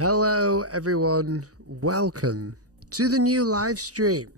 Hello everyone, welcome to the new live stream.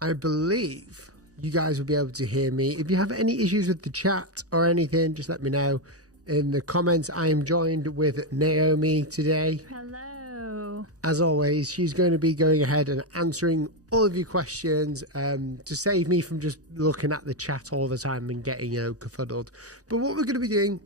I believe you guys will be able to hear me. If you have any issues with the chat or anything, just let me know in the comments. I am joined with Naomi today. Hello. As always, she's going to be going ahead and answering all of your questions to save me from just looking at the chat all the time and getting, kerfuddled. But what we're going to be doing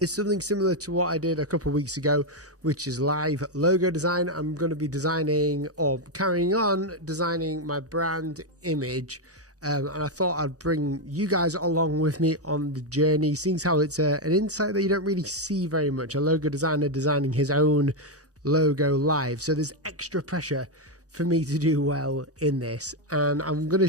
is something similar to what I did a couple of weeks ago, which is live logo design. I'm going to be designing or carrying on designing my brand image. And I thought I'd bring you guys along with me on the journey, seeing how it's an insight that you don't really see very much. A logo designer designing his own logo live. So there's extra pressure for me to do well in this. And I'm going to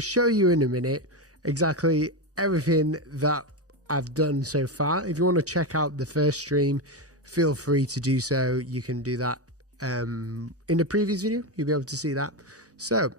show you in a minute exactly everything that I've done so far. If you want to check out the first stream, feel free to do so. You can do that in the previous video. You'll be able to see that. So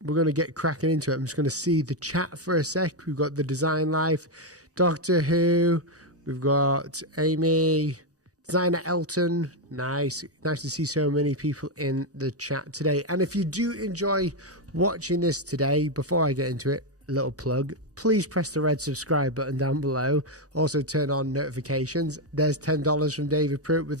we're going to get cracking into it. I'm just going to see the chat for a sec. We've got the Design Life, Doctor Who, we've got Amy, Designer Elton. Nice to see so many people in the chat today. And if you do enjoy watching this today, before I get into it, little plug, please press the red subscribe button down below. Also turn on notifications. There's $10 from David Pruitt with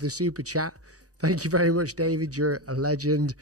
the super chat. Thank you very much, David. You're a legend.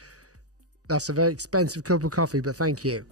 That's a very expensive cup of coffee, but thank you.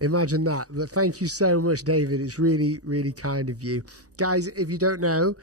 Imagine that. But thank you so much, David. It's really, really kind of you. Guys, if you don't know,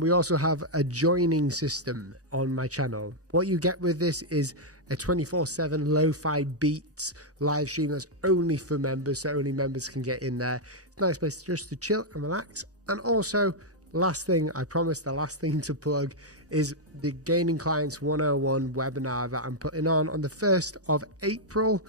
we also have a joining system on my channel. What you get with this is a 24/7 lo-fi beats live stream that's only for members, so only members can get in there. It's a nice place just to chill and relax. And also, last thing, I promise the last thing to plug is the Gaining Clients 101 webinar that I'm putting on the 1st of April.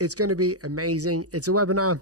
It's going to be amazing. It's a webinar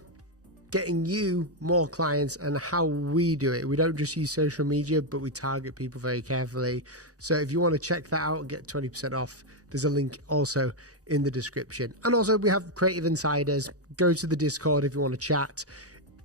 getting you more clients and how we do it. We don't just use social media, but we target people very carefully. So if you want to check that out and get 20% off, there's a link also in the description. And also we have Creative Insiders. Go to the Discord if you want to chat.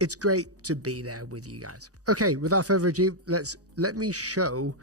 It's great to be there with you guys. Okay, without further ado, let me show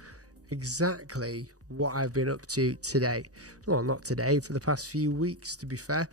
exactly what I've been up to today. Well, not today, for the past few weeks, to be fair.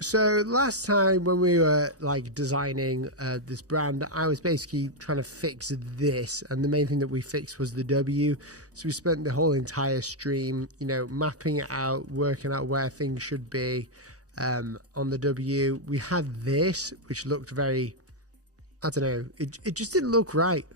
So last time when we were designing this brand, I was basically trying to fix this, and the main thing that we fixed was the W. So we spent the whole entire stream, mapping it out, working out where things should be on the W. We had this, which looked very, I don't know, it just didn't look right.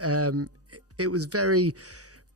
It was very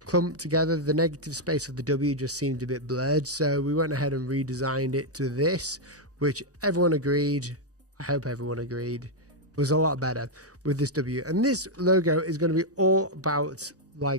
clumped together. The negative space of the W just seemed a bit blurred, so we went ahead and redesigned it to this, which everyone agreed, I hope everyone agreed, was a lot better with this W. And this logo is going to be all about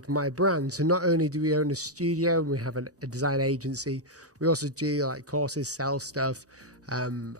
my brand. So not only do we own a studio and we have a design agency, we also do courses, sell stuff, and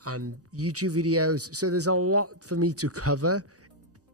YouTube videos. So there's a lot for me to cover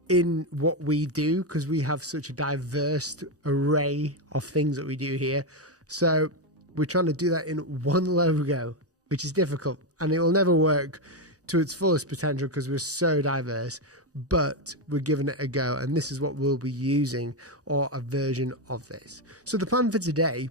in what we do, because we have such a diverse array of things that we do here. So we're trying to do that in one logo, which is difficult, and it will never work to its fullest potential because we're so diverse, but we're giving it a go, and this is what we'll be using, or a version of this. So the plan for today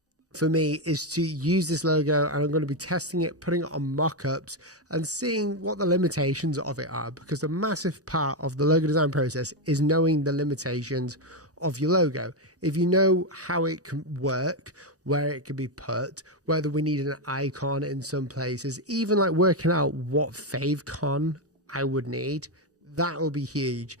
for me is to use this logo, and I'm going to be testing it, putting it on mock-ups and seeing what the limitations of it are, because a massive part of the logo design process is knowing the limitations of your logo. If you know how it can work, where it can be put, whether we need an icon in some places, even working out what favicon I would need, that will be huge.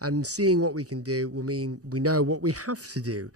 And seeing what we can do will mean we know what we have to do.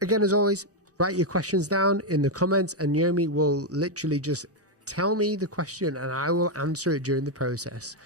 Again, as always, write your questions down in the comments, and Naomi will literally just tell me the question and I will answer it during the process.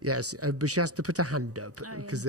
Yes, but she has to put her hand up because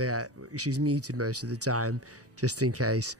she's muted most of the time, just in case.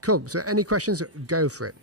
Cool. So any questions, go for it.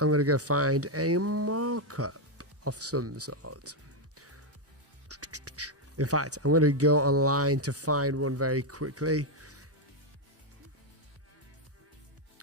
I'm going to go find a markup of some sort. In fact, I'm going to go online to find one very quickly.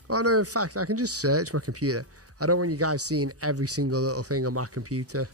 Oh no, in fact, I can just search my computer. I don't want you guys seeing every single little thing on my computer,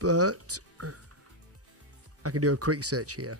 but I can do a quick search here.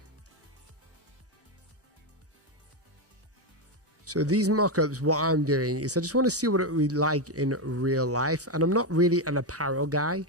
So these mock-ups, what I'm doing is I just want to see what it would be like in real life. And I'm not really an apparel guy.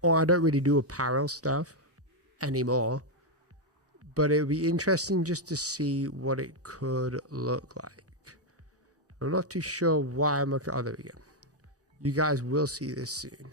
Or I don't really do apparel stuff anymore. But it would be interesting just to see what it could look like. I'm not too sure why I'm looking. Oh, there we go. You guys will see this soon.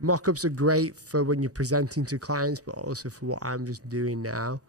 Mock-ups are great for when you're presenting to clients, but also for what I'm just doing now.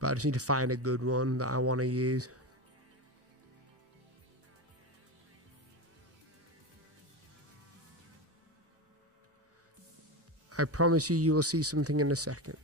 But I just need to find a good one that I want to use. I promise you, you will see something in a second.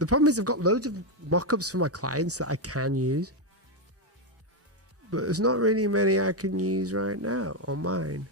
The problem is I've got loads of mock-ups for my clients that I can use. But there's not really many I can use right now on mine.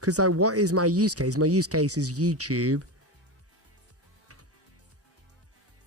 Because what is my use case? My use case is YouTube.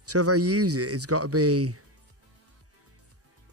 So if I use it, it's got to be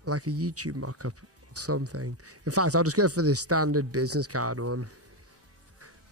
like a YouTube mock-up or something. In fact, I'll just go for the standard business card one.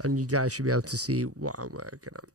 And you guys should be able to see what I'm working on.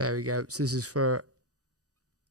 There we go. So this is for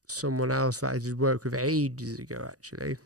someone else that I did work with ages ago, actually.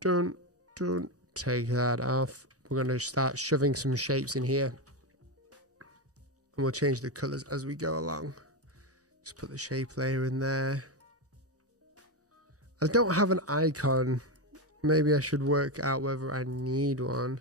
Don't take that off. We're going to start shoving some shapes in here. And we'll change the colors as we go along. Just put the shape layer in there. I don't have an icon. Maybe I should work out whether I need one.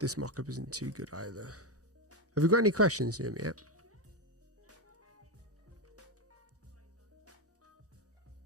This mock-up isn't too good either. Have you got any questions, Naomi, yet?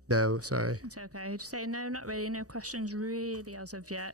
No, sorry. It's okay. Just say no, not really. No questions really as of yet.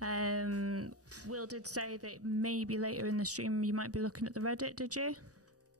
Will did say that maybe later in the stream you might be looking at the Reddit, did you?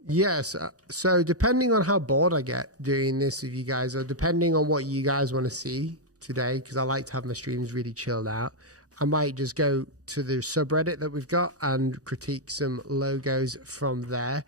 Yes. So depending on how bored I get doing this with you guys, or depending on what you guys want to see today, because I like to have my streams really chilled out, I might just go to the subreddit that we've got and critique some logos from there.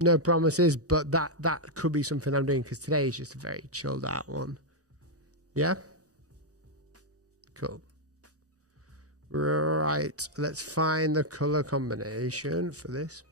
No promises, but that could be something I'm doing, because today is just a very chilled out one. Yeah? Cool. Right, let's find the color combination for this.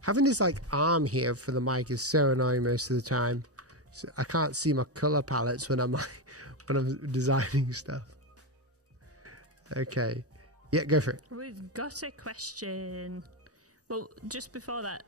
Having this like arm here for the mic is so annoying most of the time. So I can't see my color palettes when I'm designing stuff. Okay. Yeah, go for it. We've got a question. Well, just before that,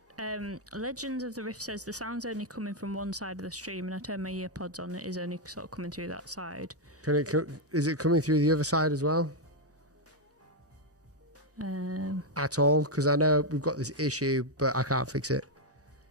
Legends of the Rift says the sound's only coming from one side of the stream, and I turn my earpods on, it is only sort of coming through that side. Is it coming through the other side as well? At all? Because I know we've got this issue, but I can't fix it.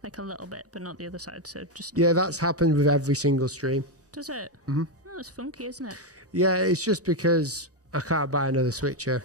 Like a little bit, but not the other side, so just... Yeah, that's happened with every single stream. Does it? Mm-hmm. Oh, that's funky, isn't it? Yeah, it's just because I can't buy another switcher.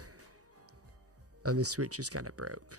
And this switcher's kind of broke.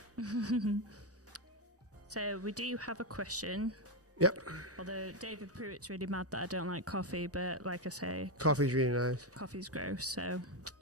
So we do have a question. Yep. Although David Pruitt's really mad that I don't like coffee, but like I say... Coffee's really nice. Coffee's gross, so...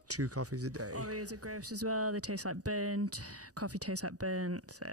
2 coffees a day. Oreos are gross as well. They taste like burnt. Coffee tastes like burnt, so...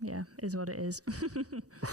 Yeah, is what it is.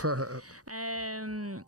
I'm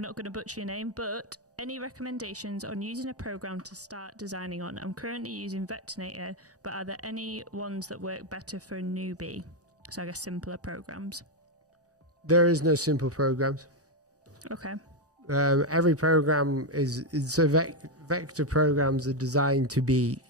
not going to butcher your name, but any recommendations on using a program to start designing on? I'm currently using Vectornator, but are there any ones that work better for a newbie? So I guess simpler programs. There is no simple programs. Okay. Every program is so vector programs are designed to be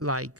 like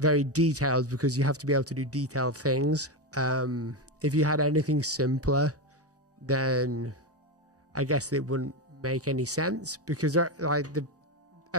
very detailed, because you have to be able to do detailed things. If you had anything simpler, then I guess it wouldn't make any sense, because I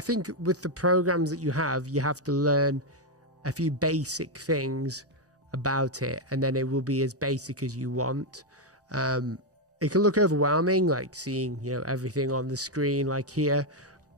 think with the programs that you have to learn a few basic things about it, and then it will be as basic as you want. It can look overwhelming, like seeing everything on the screen like here,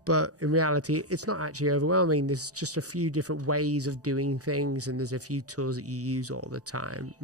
but in reality it's not actually overwhelming. There's just a few different ways of doing things, and there's a few tools that you use all the time.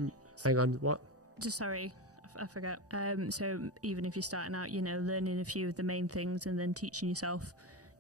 Hang on, what? Just sorry, I forgot. So even if you're starting out, learning a few of the main things and then teaching yourself,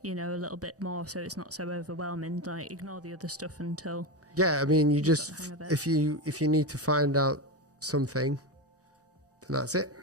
a little bit more, so it's not so overwhelming. Like, ignore the other stuff until... Yeah, I mean, you just... If you need to find out something, then that's it.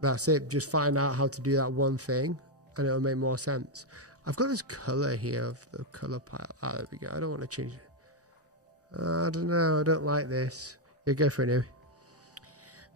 That's it. Just find out how to do that one thing and it'll make more sense. I've got this color here of the color pile. Oh, there we go. I don't want to change it. I don't know. I don't like this. Yeah, go for it now.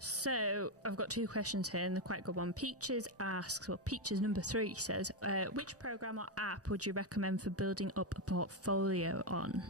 So I've got 2 questions here, and they're quite good one. Peaches asks, well, Peaches number 3 says, which program or app would you recommend for building up a portfolio on?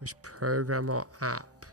Which program or app?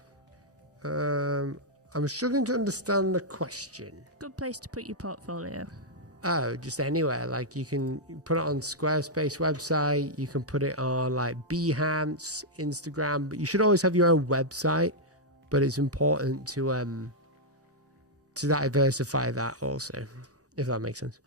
I'm struggling to understand the question. Good place to put your portfolio. Oh, just anywhere. Like you can put it on Squarespace website. You can put it on like Behance, Instagram. But you should always have your own website. But it's important to diversify that also, if that makes sense.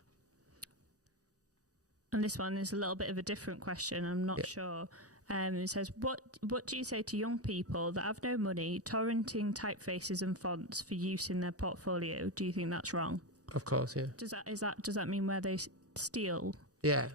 And this one is a little bit of a different question. I'm not sure. It says, what do you say to young people that have no money torrenting typefaces and fonts for use in their portfolio? Do you think that's wrong? Of course, yeah. Does that mean where they steal? Yeah.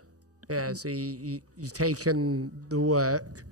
So you've taken the work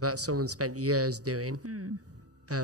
that someone spent years doing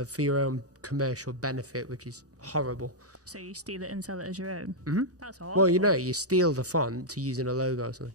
for your own commercial benefit, which is horrible. So you steal it and sell it as your own? Mm-hmm. That's awful. Well, you steal the font to use in a logo or something.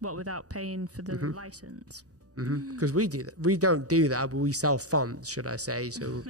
What, without paying for the license? Because we do that. We don't do that, but we sell fonts, should I say. So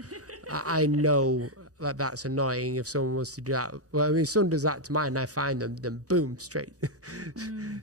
I know that that's annoying if someone wants to do that. Well, I mean, if someone does that to mine and I find them, then boom, straight,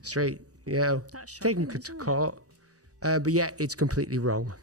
take them to court. But yeah, it's completely wrong.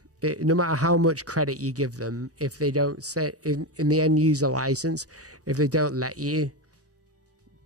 No matter how much credit you give them, if they don't say in the end user license, if they don't let you,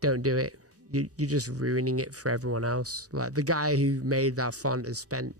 don't do it. You're just ruining it for everyone else. Like the guy who made that font has spent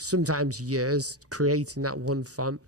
sometimes years creating that one font.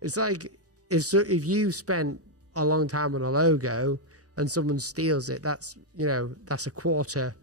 It's like if you spent a long time on a logo and someone steals it, that's a quarter.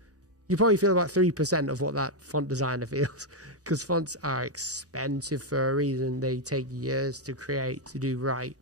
You probably feel about 3% of what that font designer feels, because fonts are expensive for a reason. They take years to create, to do right.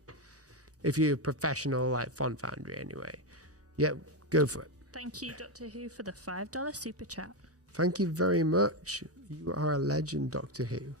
If you're a professional like Font Foundry anyway. Yeah, go for it. Thank you, Doctor Who, for the $5 super chat. Thank you very much. You are a legend, Doctor Who.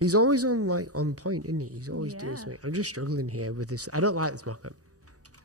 He's always on point, isn't he? He's always doing something. I'm just struggling here with this. I don't like this mock-up.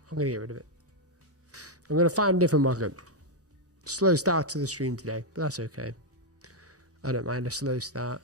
I'm going to get rid of it. I'm going to find a different mock-up. Slow start to the stream today, but that's okay. I don't mind a slow start.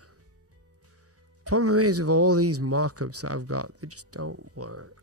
Problem is, with all these markups that I've got, they just don't work.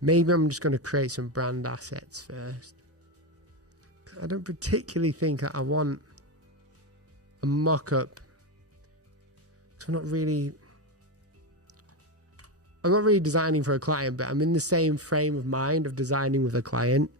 Maybe I'm just going to create some brand assets first. I don't particularly think that I want a mock-up. I'm not really designing for a client, but I'm in the same frame of mind of designing with a client,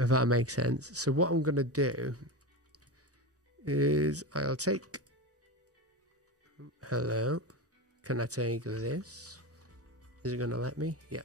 if that makes sense. So what I'm going to do is I'll take, hello, can I take this? Is it going to let me? Yeah.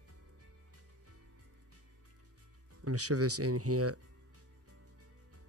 I'm going to shove this in here.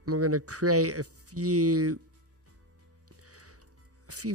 I'm going to create a few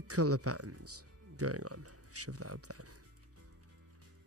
color patterns going on. Shove that up there.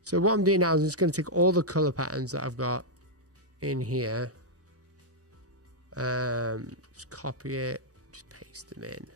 So what I'm doing now is I'm just going to take all the color patterns that I've got in here, just copy it, just paste them in.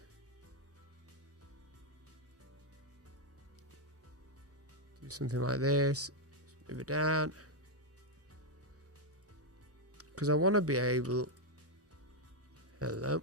Do something like this. Just move it down, because I want to be able. Hello.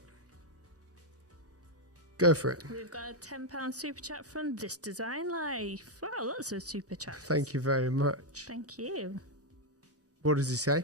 Go for it. We've got a £10 super chat from This Design Life. Wow, lots of super chats. Thank you very much. Thank you. What does he say?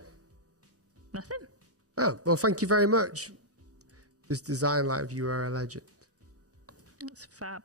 Nothing. Oh, well, thank you very much. This Design Life, you are a legend. That's fab.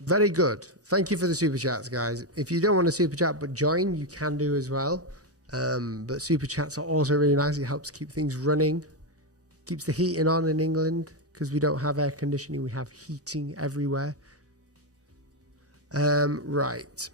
Very good. Thank you for the super chats, guys. If you don't want a super chat but join, you can do as well. But super chats are also really nice. It helps keep things running. Keeps the heating on in England, because we don't have air conditioning. We have heating everywhere. Right.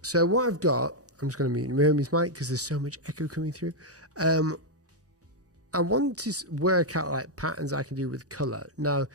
So what I've got, I'm just going to mute Miriam's mic because there's so much echo coming through. I want to work out like patterns I can do with color. Now,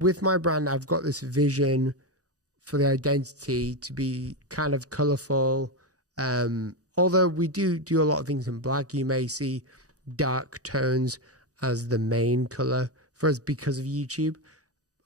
with my brand, I've got this vision for the identity to be kind of colorful. Although we do a lot of things in black, you may see dark tones as the main color for us because of YouTube.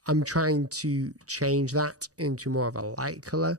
I'm trying to change that into more of a light color.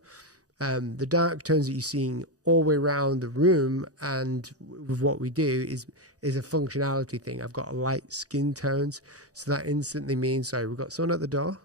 The dark tones that you're seeing all the way around the room, and with what we do is a functionality thing. I've got light skin tones, so that instantly means, sorry, we've got someone at the door?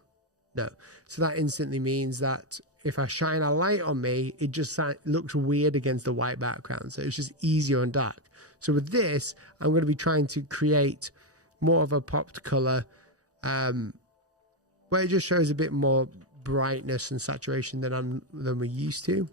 No. So that instantly means that if I shine a light on me, it just looks weird against the white background. So it's just easier on dark. So with this, I'm going to be trying to create more of a popped color, where it just shows a bit more brightness and saturation than we're used to.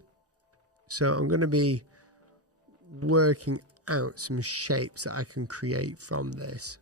So I'm going to be working out some shapes that I can create from this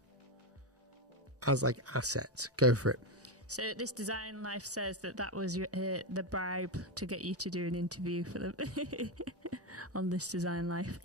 as like assets. Go for it. So this Design Life says that was the bribe to get you to do an interview for them on this Design Life.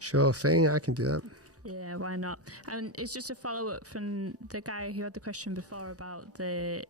Sure thing, I can do that. Yeah, why not? And it's just a follow-up from the guy who had the question before about the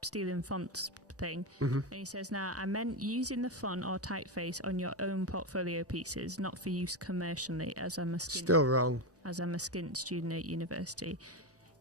stealing fonts thing. And he says, now, I meant using the font or typeface on your own portfolio pieces, not for use commercially, as I'm a still wrong. As I'm a skint student at university.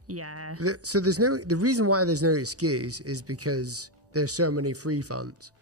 Yeah. So the reason why there's no excuse is because there's so many free fonts.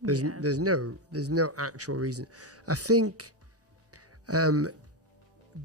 There's no actual reason. I think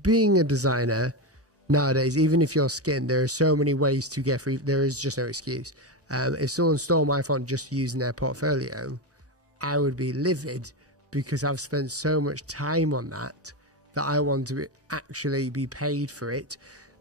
being a designer nowadays, even if you're skint, there are so many ways to get free. There is just no excuse. If someone stole my font just using their portfolio, I would be livid because I've spent so much time on that I want to actually be paid for it.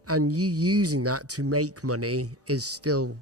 And you using that to make money is still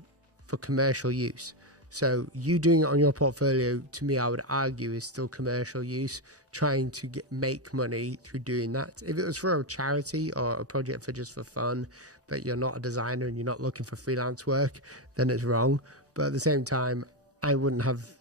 for commercial use. So you doing it on your portfolio, to me, I would argue, is still commercial use, trying to make money through doing that. If it was for a charity or a project for just for fun, that you're not a designer and you're not looking for freelance work, then it's wrong. But at the same time, I wouldn't have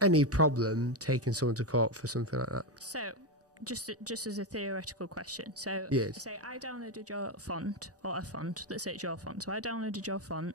any problem taking someone to court for something like that. So just as a theoretical question. So yes. Say I downloaded your font, or a font, let's say it's your font. So I downloaded your font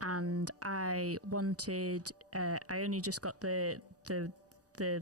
and I wanted, I only just got the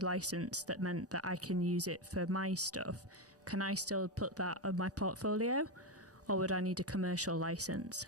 license that meant that I can use it for my stuff. Can I still put that on my portfolio, or would I need a commercial license?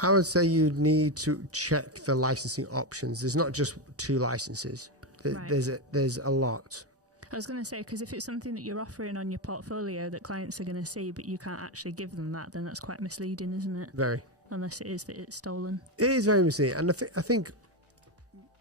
I would say you'd need to check the licensing options. There's not just 2 licenses. There's a lot. I was going to say, because if it's something that you're offering on your portfolio that clients are going to see, but you can't actually give them that, then that's quite misleading, isn't it? Very. Unless it is that it's stolen. It is very misleading. And I think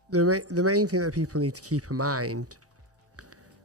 the main thing that people need to keep in mind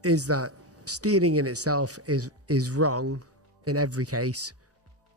is that stealing in itself is wrong in every case,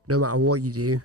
no matter what you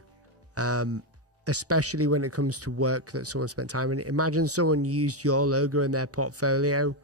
do, especially when it comes to work that someone spent time in. Imagine someone used your logo in their portfolio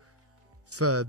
for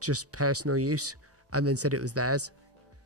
just personal use and then said it was theirs.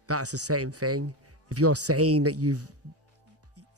That's the same thing. If you're saying that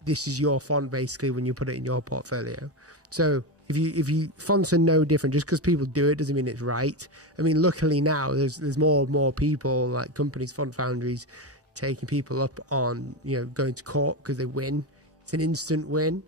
this is your font basically when you put it in your portfolio. So if you fonts are no different. Just because people do it doesn't mean it's right. I mean, luckily now there's more and more people, like companies, font foundries, taking people up on going to court because they win. It's an instant win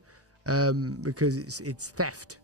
because it's theft.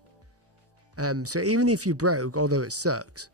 So even if you're broke, although it sucks,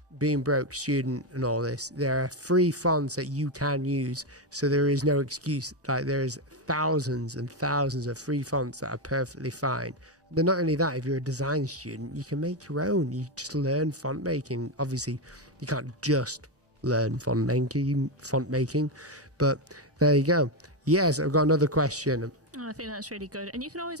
being broke, student and all this, there are free fonts that you can use, so there is no excuse. Like, there's thousands and thousands of free fonts that are perfectly fine. But not only that, if you're a design student, you can make your own. You just learn font making. Obviously you can't just learn font making, but there you go. Yes, I've got another question. I think that's really good, and you can always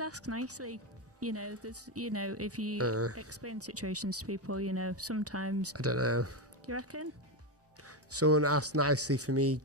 ask nicely. If you explain situations to people, sometimes... I don't know. Do you reckon? Someone asked nicely for me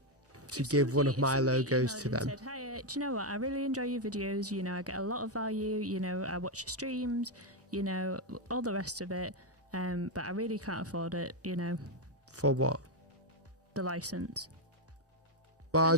to give one of my logos to them. Said, hey, do you know what? I really enjoy your videos. I get a lot of value. I watch your streams, all the rest of it. But I really can't afford it, For what? The license. Well, I'll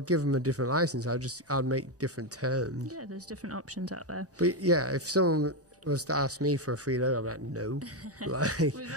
give them a different license. I'll make different terms. Yeah, there's different options out there. But yeah, if someone was to ask me for a free logo, I'm like, no.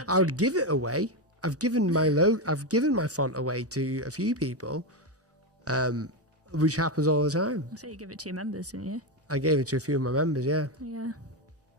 I would give it away. I've given my font away to a few people, which happens all the time. So you give it to your members, didn't you? I gave it to a few of my members, yeah. Yeah.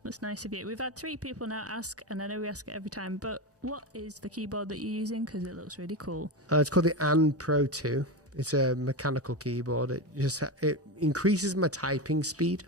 That's nice of you. We've had 3 people now ask, and I know we ask it every time, but what is the keyboard that you're using? Because it looks really cool. It's called the An Pro 2. It's a mechanical keyboard. It increases my typing speed.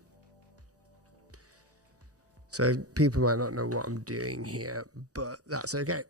So people might not know what I'm doing here, but that's okay.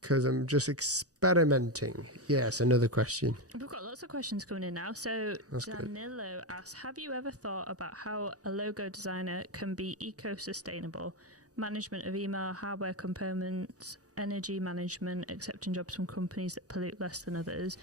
Because I'm just experimenting. Yes, another question. We've got lots of questions coming in now. So Danilo asks, have you ever thought about how a logo designer can be eco-sustainable? Management of email, hardware components, energy management, accepting jobs from companies that pollute less than others.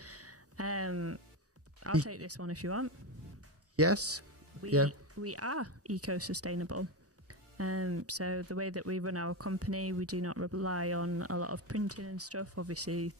I'll take this one if you want. Yes. We are eco-sustainable. So the way that we run our company, we do not rely on a lot of printing and stuff. Obviously,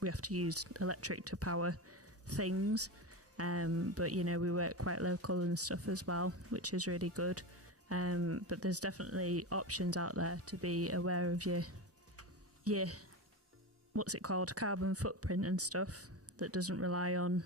we have to use electric to power things. But, you know, we work quite local and stuff as well, which is really good. But there's definitely options out there to be aware of your what's it called, carbon footprint and stuff that doesn't rely on...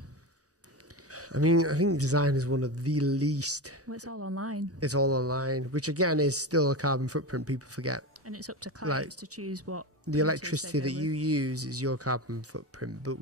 I mean, I think design is one of the least... Well, it's all online. It's all online, which again is still a carbon footprint people forget. And it's up to clients to choose what... The electricity that you use is your carbon footprint, but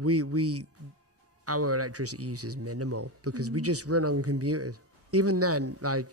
our electricity use is minimal because we just run on computers. Even then, like,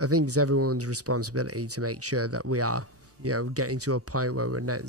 I think it's everyone's responsibility to make sure that we are, you know, getting to a point where we're net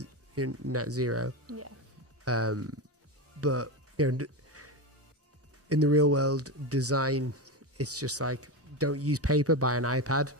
zero. Yeah. But, you know... In the real world, design, it's just like, don't use paper, buy an iPad.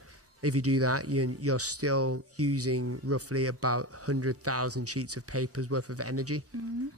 If you do that, you're still using roughly about 100,000 sheets of paper's worth of energy. Mm-hmm.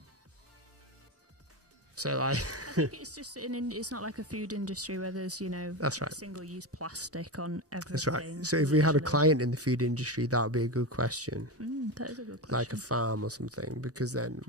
So I think it's just it's not like a food industry where there's, you know, that's right, single-use plastic on everything. That's right. So if we had a client in the food industry, that would be a good question. That is a good question. Like a farm or something, because then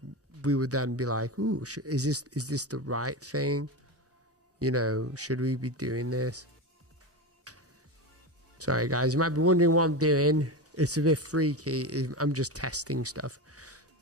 we would then be like, ooh, is this the right thing? You know, should we be doing this? Sorry, guys, you might be wondering what I'm doing. It's a bit freaky. I'm just testing stuff.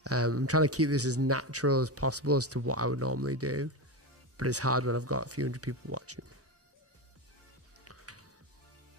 I'm trying to keep this as natural as possible as to what I would normally do. But it's hard when I've got a few hundred people watching.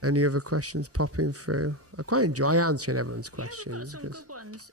Any other questions popping through? I quite enjoy answering everyone's questions. Yeah, we've got some good ones.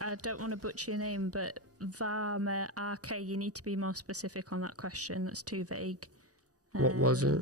I don't want to butcher your name, but Varma RK, you need to be more specific on that question. That's too vague. What was it?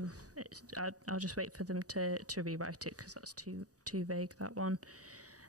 I'll just wait for them to rewrite it because that's too vague, that one.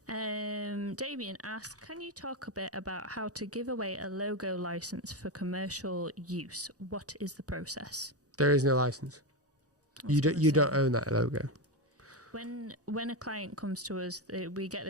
Damien asks, can you talk a bit about how to give away a logo license for commercial use? What is the process? There is no license. You don't own that logo. When a client comes to us, we get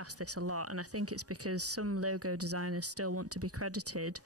asked this a lot, and I think it's because some logo designers still want to be credited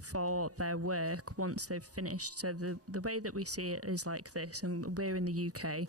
for their work once they've finished. So the way that we see it is like this, and we're in the UK.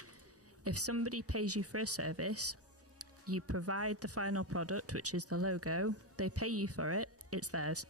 If somebody pays you for a service, you provide the final product, which is the logo, they pay you for it, it's theirs.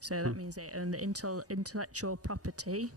So that means they own the intellectual property.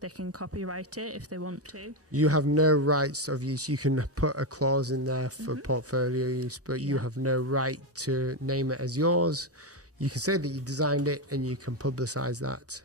They can copyright it if they want to. You have no rights of use. You can put a clause in there for portfolio use, but you have no right to name it as yours. You can say that you designed it and you can publicize that.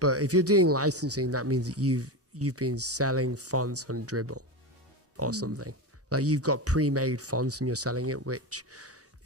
But if you're doing licensing, that means that you've been selling fonts on Dribble or something. Like you've got pre-made fonts and you're selling it, which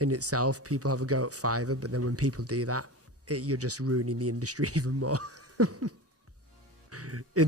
in itself, people have a go at Fiverr. But then when people do that, you're just ruining the industry even more.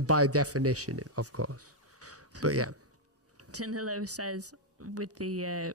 By definition, of course. But yeah. Danilo says with the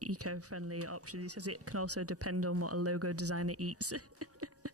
eco-friendly option, he says it can also depend on what a logo designer eats.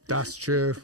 That's true.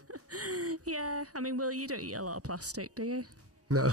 Yeah, I mean, Will, you don't eat a lot of plastic, do you? No.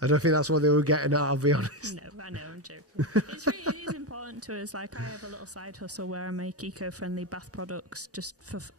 I don't think that's what they were getting at, I'll be honest. No, I know, I'm joking. It is important to us. Like, I have a little side hustle where I make eco-friendly bath products.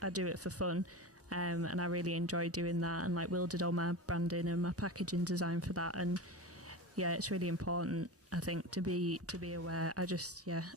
I do it for fun. And I really enjoy doing that, and like Will did all my branding and my packaging design for that, and yeah, it's really important, I think, to be aware. I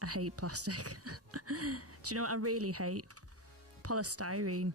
hate plastic. Do you know what I really hate? Polystyrene.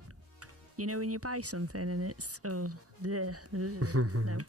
You know when you buy something and it's no. I'm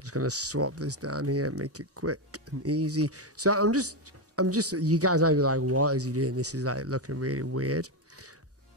just gonna swap this down here, make it quick and easy. So I'm just you guys might be like, what is he doing? This is like looking really weird,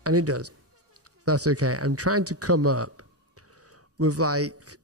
and it does. That's okay. I'm trying to come up with like,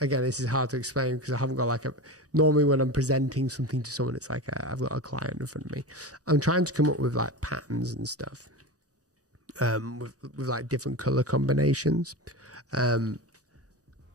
again, this is hard to explain because I haven't got like normally when I'm presenting something to someone, it's like I've got a client in front of me. I'm trying to come up with like patterns and stuff, with like different color combinations.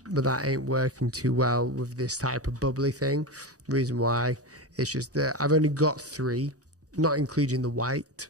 but that ain't working too well with this type of bubbly thing. Reason why, it's just that I've only got 3, not including the white.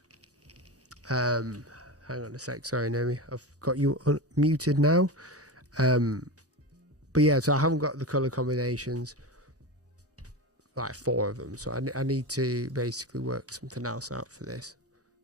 Hang on a sec, sorry Naomi, I've got you muted now. But yeah, so I haven't got the color combinations, like 4 of them, so I need to basically work something else out for this.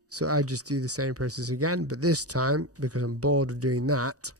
So I just do the same process again, but this time, because I'm bored of doing that,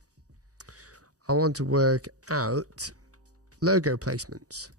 I want to work out logo placements.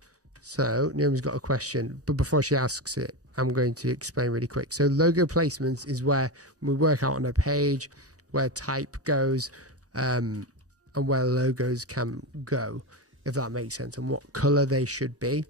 So Naomi's got a question, but before she asks it, I'm going to explain really quick. So logo placements is where we work out on a page where type goes and where logos can go, if that makes sense, and what color they should be.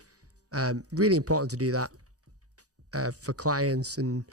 Really important to do that for clients and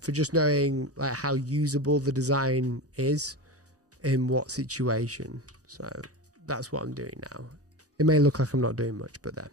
for just knowing like how usable the design is in what situation. So that's what I'm doing now. It may look like I'm not doing much, but then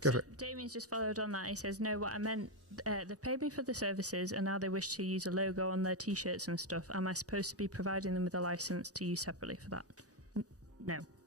go for it. Damien's just followed on that. He says, no, what I meant, they paid me for the services and now they wish to use a logo on their t-shirts and stuff. Am I supposed to be providing them with a license to use separately for that?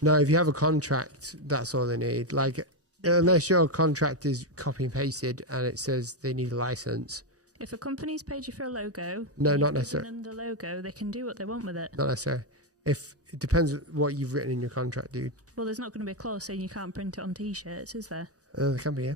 No, if you have a contract, that's all they need. Like, unless your contract is copy and pasted and it says they need a license. If a company's paid you for a logo, no, not necessarily. And the logo, they can do what they want with it. Not necessarily. If it depends what you've written in your contract, dude. Well, there's not going to be a clause saying you can't print it on t-shirts, is there? There can be, yeah.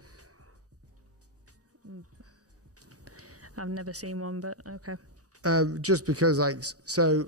I've never seen one, but okay. Just because, like, so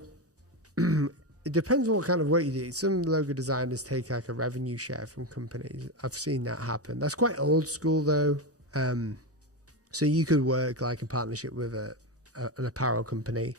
it depends on what kind of work you do. Some logo designers take like a revenue share from companies. I've seen that happen. That's quite old school, though. So you could work like in partnership with an apparel company,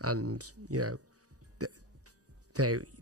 and you know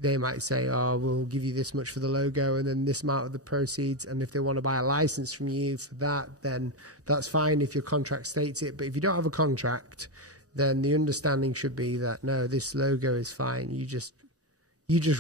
they might say, "Oh, we'll give you this much for the logo, and then this amount of the proceeds." And if they want to buy a license from you for that, then that's fine if your contract states it. But if you don't have a contract, then the understanding should be that no, this logo is fine. You just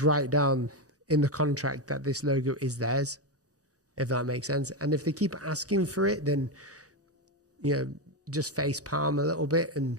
write down in the contract that this logo is theirs, if that makes sense. And if they keep asking for it, then you know, just face palm a little bit and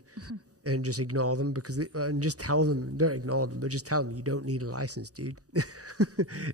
just ignore them, and just tell them, don't ignore them, but just tell them you don't need a license, dude.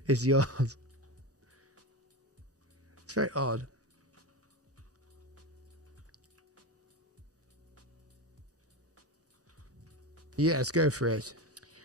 It's yours. It's very odd. Yeah, let's go for it.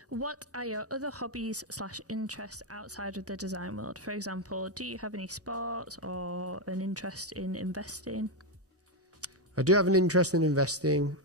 What are your other hobbies / interests outside of the design world? For example, do you have any sports or an interest in investing? I do have an interest in investing.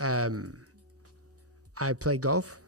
I play golf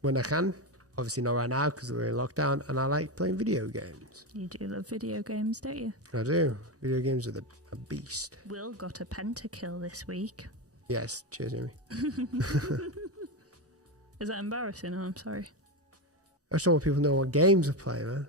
when I can. Obviously not right now because we're in lockdown, and I like playing video games. You do love video games, don't you? I do. Video games are a beast. Will got a pentakill this week. Yes, cheers, Amy. Is that embarrassing? Oh, I'm sorry. I just don't want people to know what games I play, man.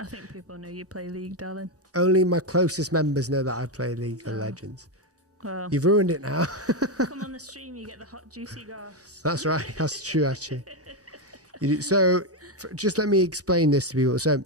I think people know you play League, darling. Only my closest members know that I play League of Legends. Well, you've ruined it now. Come on the stream, you get the hot, juicy goss. That's right. That's true, actually. So, just let me explain this to people. So,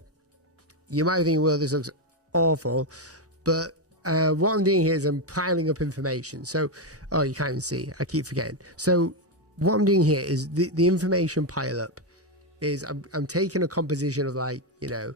you might think, well, this looks awful, but what I'm doing here is I'm piling up information. So, oh, you can't even see. I keep forgetting. So, what I'm doing here is the information pile up is I'm taking a composition of like, you know,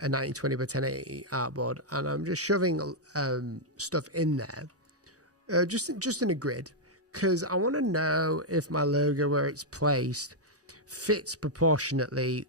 a 1920 by 1080 artboard, and I'm just shoving stuff in there. Just in a grid, because I want to know if my logo, where it's placed, fits proportionately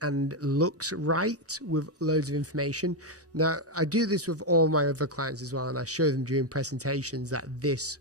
and looks right with loads of information. Now, I do this with all my other clients as well, and I show them during presentations that this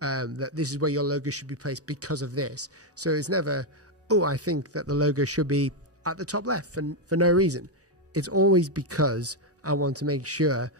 is where your logo should be placed because of this. So it's never, oh, I think that the logo should be at the top left for no reason. It's always because I want to make sure.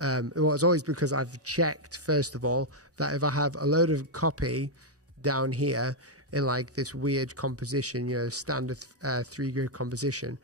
It's always because I've checked, first of all, that if I have a load of copy down here in like this weird composition, you know, standard 3-grid composition,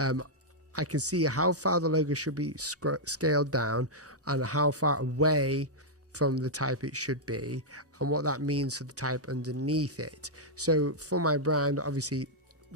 I can see how far the logo should be scaled down and how far away from the type it should be and what that means for the type underneath it. So for my brand, obviously,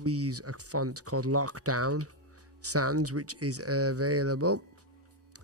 we use a font called Lockdown Sans, which is available.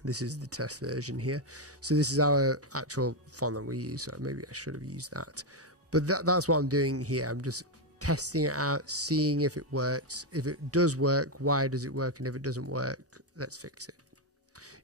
This is the test version here. So this is our actual font that we use. So maybe I should have used that. But that's what I'm doing here. I'm just testing it out, seeing if it works. If it does work, why does it work? And if it doesn't work, let's fix it.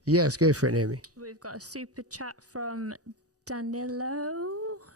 Yes, go for it, Naomi. We've got a super chat from Danilo.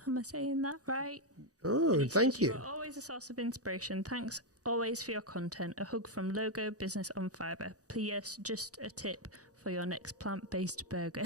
Am I saying that right? Oh, thank you. You're always a source of inspiration. Thanks always for your content. A hug from Logo Business on Fiverr. P.S. Just a tip for your next plant-based burger.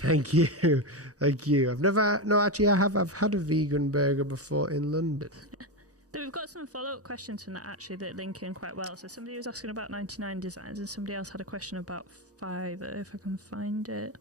Thank you. Thank you. I've had a vegan burger before in London. We've got some follow-up questions from that actually that link in quite well. So somebody was asking about 99 designs and somebody else had a question about Fiverr, if I can find it.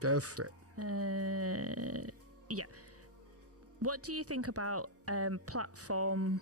Go for it. Yeah. What do you think about platforms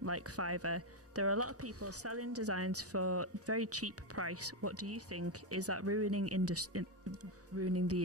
like Fiverr? There are a lot of people selling designs for very cheap price. What do you think? Is that ruining the industry?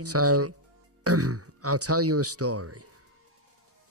So, I'll tell you a story.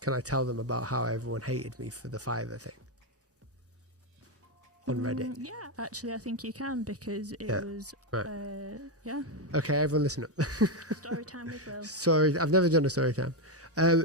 Can I tell them about how everyone hated me for the Fiverr thing on Reddit? Yeah, actually, I think you can because it was. Right. Yeah. Okay, everyone, listen up. Story time with Will. Sorry, I've never done a story time.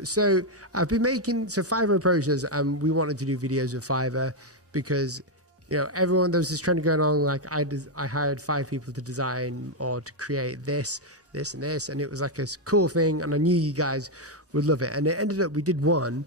So I've been Fiverr approached us and we wanted to do videos with Fiverr because, you know, everyone, there was this trend going on, like I hired 5 people to design or to create this, and this, and it was like a cool thing, and I knew you guys would love it. And it ended up, we did one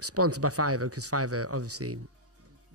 sponsored by Fiverr, because Fiverr obviously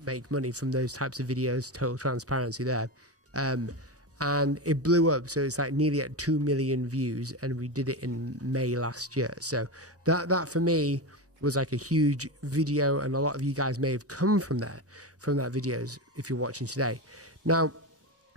make money from those types of videos, total transparency there. And it blew up, so it's like nearly at 2 million views, and we did it in May last year. So that for me was like a huge video, and a lot of you guys may have come from that videos if you're watching today. Now,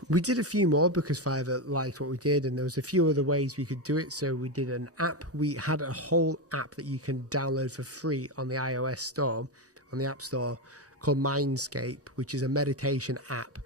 we did a few more because Fiverr liked what we did, and there was a few other ways we could do it. So we did an app. We had a whole app that you can download for free on the iOS store, on the App Store, called Mindscape, which is a meditation app.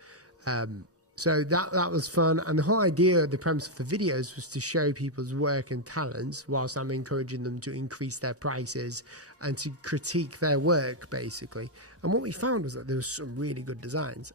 So that was fun, and the whole idea, the premise of the videos was to show people's work and talents whilst I'm encouraging them to increase their prices and to critique their work, basically. And what we found was that there was some really good designs.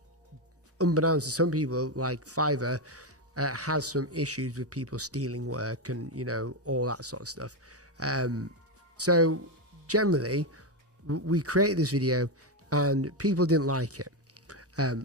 Unbeknownst to some people, like Fiverr has some issues with people stealing work and, you know, all that sort of stuff. So generally, we created this video and people didn't like it.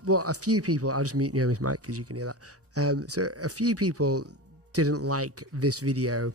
Well, a few people, I'll just mute Naomi's mic because you can hear that. So a few people didn't like this video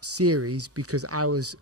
series because I was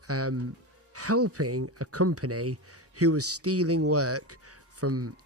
helping a company who was stealing work from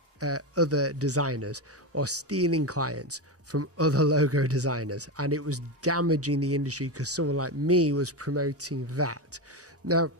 other designers or stealing clients from other logo designers, and it was damaging the industry because someone like me was promoting that. Now,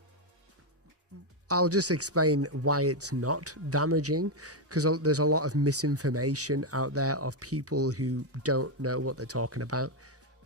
I'll just explain why it's not damaging, because there's a lot of misinformation out there of people who don't know what they're talking about.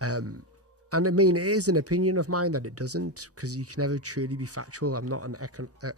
And I mean, it is an opinion of mine that it doesn't, because you can never truly be factual. I'm not an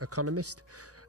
economist.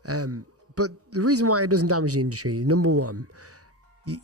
But the reason why it doesn't damage the industry, number one,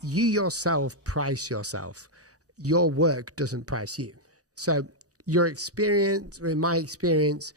you yourself price yourself. Your work doesn't price you. So your experience, or in my experience,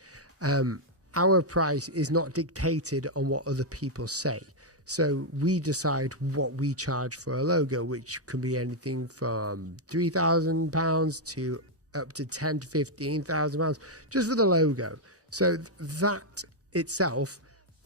our price is not dictated on what other people say. So we decide what we charge for a logo, which can be anything from £3,000 to up to £10,000 to £15,000 just for the logo. So that itself,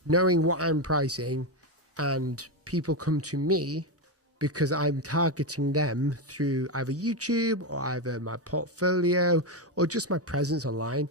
knowing what I'm pricing, and people come to me because I'm targeting them through either YouTube or either my portfolio or just my presence online,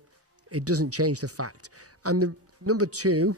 it doesn't change the fact. And number two,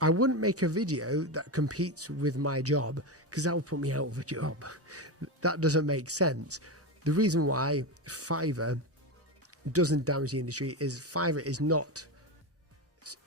I wouldn't make a video that competes with my job because that would put me out of a job. That doesn't make sense. The reason why Fiverr doesn't damage the industry is Fiverr is not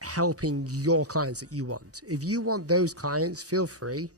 helping your clients that you want. If you want those clients, feel free,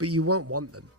but you won't want them.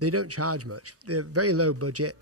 They don't charge much. They're very low budget,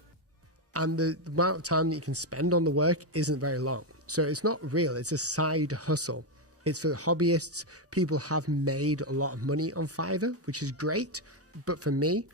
and the amount of time that you can spend on the work isn't very long. So it's not real. It's a side hustle. It's for hobbyists. People have made a lot of money on Fiverr, which is great. But for me,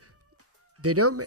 they don't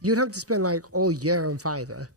you'd have to spend like all year on Fiverr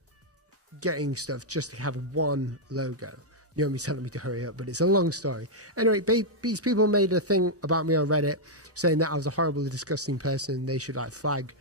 getting stuff just to have one logo. You know me telling me to hurry up, but it's a long story. Anyway, these people made a thing about me on Reddit saying that I was a horribly disgusting person. They should flag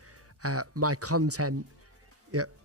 my content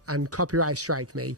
and copyright strike me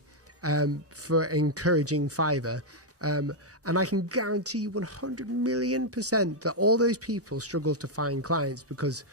for encouraging Fiverr And I can guarantee you 100 million % that all those people struggle to find clients because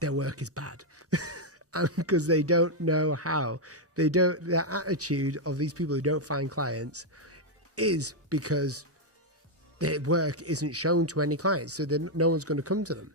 their work is bad. And because they don't know how. Their attitude of these people who don't find clients is because their work isn't shown to any clients, so then no one's going to come to them.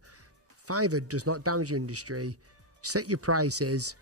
Fiverr does not damage your industry. Set your prices.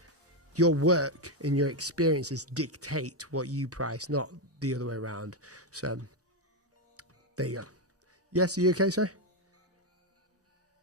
Your work and your experiences dictate what you price, not the other way around. So there you go. Yes, are you okay, sir?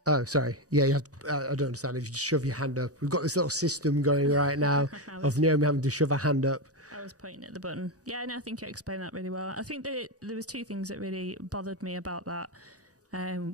Oh, sorry. Yeah, you have. I don't understand. If you just shove your hand up, we've got this little system going right now of Naomi having to shove her hand up. I was pointing at the button. Yeah, no, I think you explained that really well. I think that there was two things that really bothered me about that.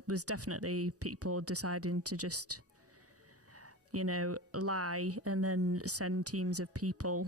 Was definitely people deciding to just, lie and then send teams of people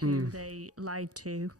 who they lied to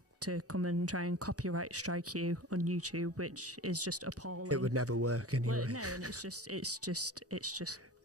come and try and copyright strike you on YouTube, which is just appalling. It would never work anyway. Well, no, and it's just it's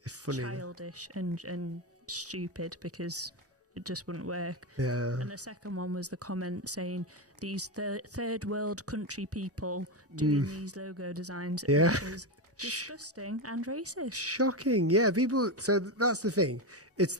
funny, childish and stupid because it just wouldn't work. Yeah. And the second one was the comment saying these third world country people doing these logo designs. Yeah. Which is disgusting and racist. Shocking. Yeah, people. So that's the thing. It's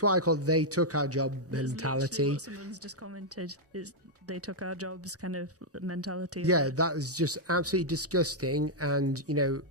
what I call they took our job mentality. What someone's just commented is they took our jobs kind of mentality. Yeah, that is just absolutely disgusting. And you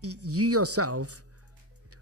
yourself,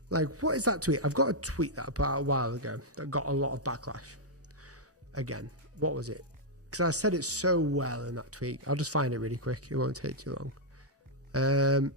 like, what is that tweet? I've got a tweet that I put out a while ago that got a lot of backlash. Again, what was it? Because I said it so well in that tweet. I'll just find it really quick. It won't take too long.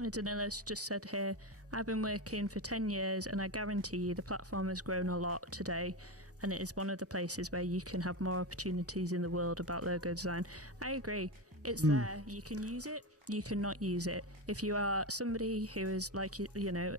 I don't know, let's just said here, I've been working for 10 years and I guarantee you the platform has grown a lot today, and it is one of the places where you can have more opportunities in the world about logo design. I agree. It's there. You can use it, you can not use it. If you are somebody who is like,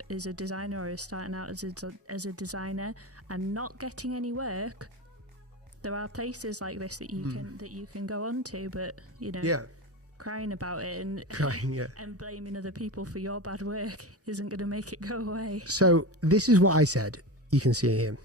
is a designer or is starting out as a designer and not getting any work, there are places like this that you can go on to, but Yeah. crying about it and blaming other people for your bad work isn't going to make it go away. So this is what I said. You can see it here.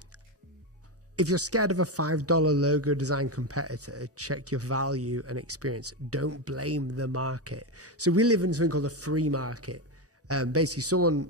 If you're scared of a $5 logo design competitor, check your value and experience. Don't blame the market. So we live in something called a free market. Basically,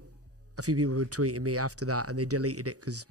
a few people were tweeting me after that, and they deleted it because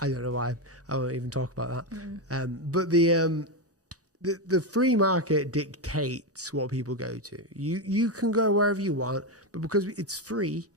I don't know why. I won't even talk about that. But the free market dictates what people go to. You can go wherever you want, but because it's free,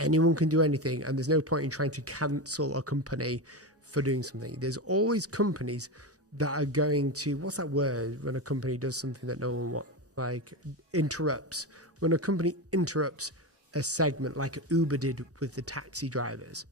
anyone can do anything, and there's no point in trying to cancel a company for doing something. There's always companies that are going to, what's that word when a company does something that no one wants, like interrupts. When a company interrupts a segment like Uber did with the taxi drivers.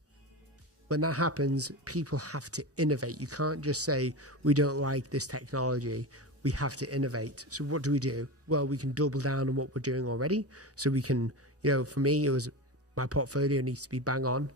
When that happens, people have to innovate. You can't just say, we don't like this technology. We have to innovate. So what do? Well, we can double down on what we're doing already. So we can, for me, it was my portfolio needs to be bang on.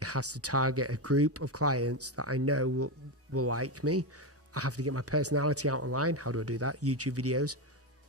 It has to target a group of clients that I know will like me. I have to get my personality out online. How do I do that? YouTube videos.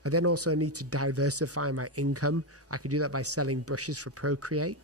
I then also need to diversify my income. I could do that by selling brushes for Procreate.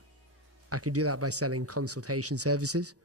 I could do that by selling consultation services,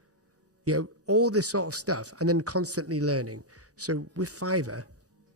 all this sort of stuff, and then constantly learning. So with Fiverr,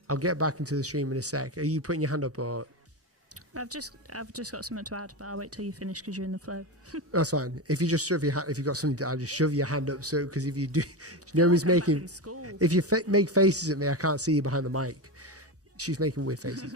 I'll get back into the stream in a sec. Are you putting your hand up or? I've just got something to add, but I'll wait till you finish because you're in the flow. That's fine. If you just shove your hand, if you've got something to add, just shove your hand up. So, because if you do, who's making, if you make faces at me, I can't see you behind the mic. She's making weird faces.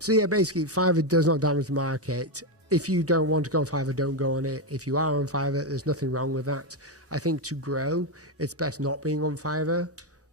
So yeah, basically, Fiverr does not damage the market. If you don't want to go on Fiverr, don't go on it. If you are on Fiverr, there's nothing wrong with that. I think to grow, it's best not being on Fiverr,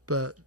but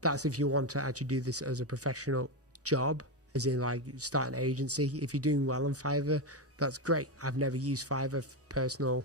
that's if you want to actually do this as a professional job, as in like start an agency. If you're doing well on Fiverr, that's great. I've never used Fiverr for personal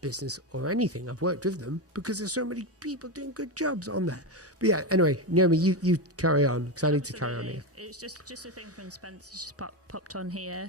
business or anything. I've worked with them because there's so many people doing good jobs on there. But yeah, anyway, Naomi, you carry on because I need to carry on here. It's just a thing from Spencer just popped on here.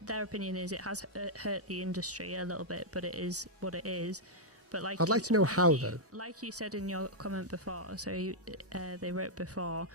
Their opinion is it has hurt the industry a little bit, but it is what it is. But I'd like to know how though. Like you said in your comment before, so they wrote before,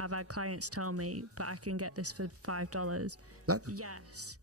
I've had clients tell me, but I can get this for $5. Yes,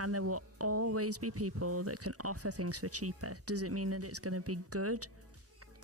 and there will always be people that can offer things for cheaper. Does it mean that it's going to be good?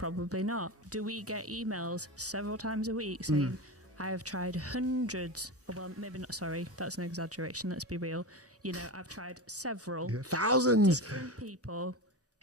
Probably not. Do we get emails several times a week saying, I have tried hundreds, well, maybe not, sorry, that's an exaggeration, let's be real. You know, I've tried several thousands different people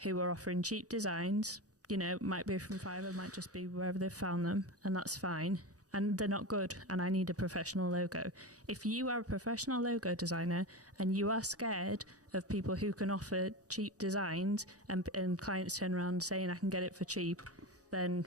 who are offering cheap designs. You know, might be from Fiverr, might just be wherever they've found them, and that's fine. And they're not good, and I need a professional logo. If you are a professional logo designer and you are scared of people who can offer cheap designs and clients turn around saying I can get it for cheap, then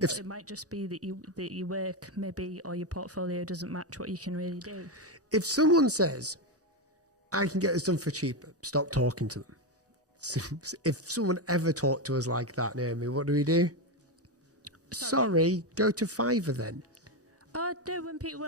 it might just be that you work maybe, or your portfolio doesn't match what you can really do. If someone says, I can get this done for cheap, stop talking to them. If someone ever talked to us like that, Naomi, what do? Sorry, go to Fiverr then. I do. When people,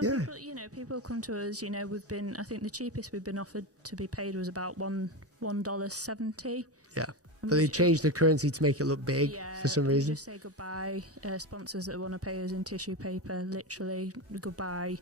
people come to us, I think the cheapest we've been offered to be paid was about $1.70. Yeah. But they changed the currency to make it look big for some reason. Just say goodbye. Sponsors that want to pay us in tissue paper, literally goodbye.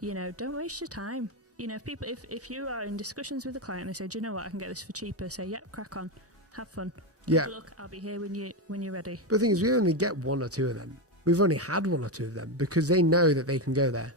Don't waste your time. If you are in discussions with a client and they say, do you know what, I can get this for cheaper, say, yep, crack on, have fun. Yeah. Look, I'll be here when you're ready. But the thing is, we only get one or two of them. We've only had one or two of them because they know that they can go there.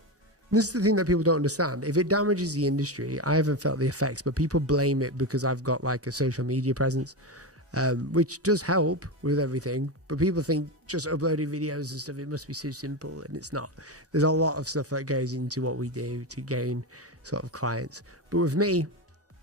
And this is the thing that people don't understand. If it damages the industry, I haven't felt the effects, but people blame it because I've got like a social media presence, which does help with everything. But people think just uploading videos and stuff, it must be so simple, and it's not. There's a lot of stuff that goes into what we do to gain sort of clients. But with me,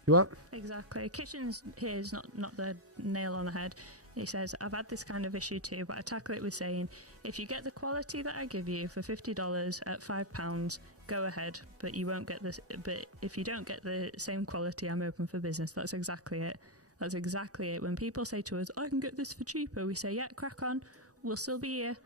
you what? Exactly. Kitchens here is not the nail on the head. He says, I've had this kind of issue too, but I tackle it with saying, if you get the quality that I give you for $50 at £5, go ahead, but you won't get this. But if you don't get the same quality, I'm open for business. That's exactly it. That's exactly it. When people say to us, I can get this for cheaper, we say, yeah, crack on. We'll still be here.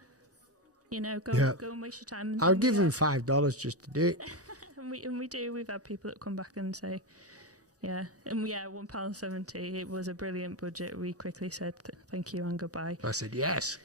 Go and waste your time. I'll give them $5 just to do it. and we do. We've had people that come back and say, £1.70. It was a brilliant budget. We quickly said thank you and goodbye. I said yes.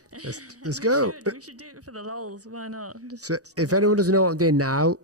Let's go. We should do it for the lols. Why not? So if anyone doesn't know what I'm doing now,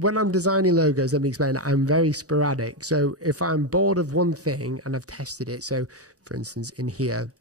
when I'm designing logos, let me explain. I'm very sporadic. So if I'm bored of one thing and I've tested it, so for instance in here,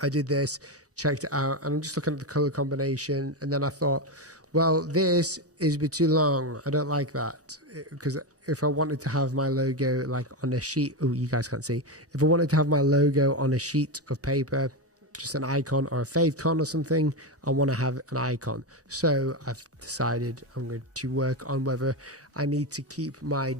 I did this, checked it out, and I'm just looking at the color combination, and then I thought, well, this is a bit too long. I don't like that. Because if I wanted to have my logo like on a sheet, oh, you guys can't see. If I wanted to have my logo on a sheet of paper, just an icon or a favicon or something, I want to have an icon. So I've decided I'm going to work on whether I need to keep my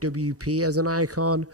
WP as an icon.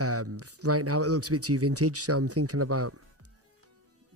Right now it looks a bit too vintage, so I'm thinking about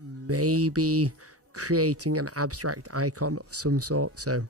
maybe creating an abstract icon of some sort. So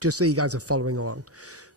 just so you guys are following along.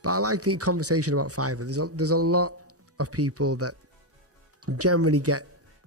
But I like the conversation about Fiverr. There's a lot of people that generally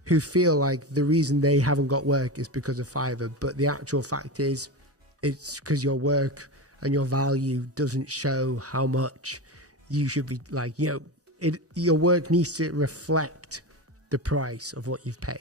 who feel like the reason they haven't got work is because of Fiverr. But the actual fact is, it's because your work and your value doesn't show how much you should be like, your work needs to reflect the price of what you've paid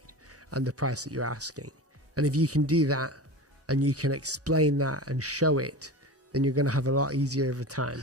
and the price that you're asking. And if you can do that and you can explain that and show it, then you're going to have a lot easier of a time.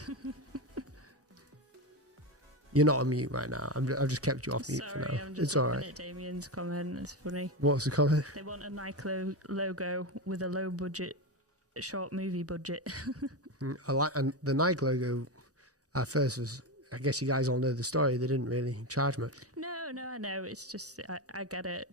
You're not on mute right now. I've just kept you off mute for now. It's all right. Damien's comment. It's funny. What's the comment? They want a Nike logo with a low budget, short movie budget. I like, and the Nike logo at first was, I guess you guys all know the story. They didn't really charge much. No, I know. It's just, I get it.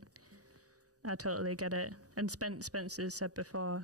I totally get it. And Spencer said before,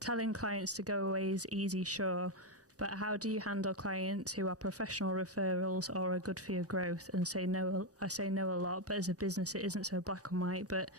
telling clients to go away is easy, sure, but how do you handle clients who are professional referrals or are good for your growth and say no? I say no a lot, but as a business it isn't so black and white. But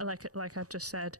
like I've just said,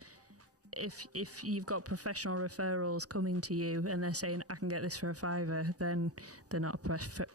if you've got professional referrals coming to you and they're saying I can get this for a $5, then they're not a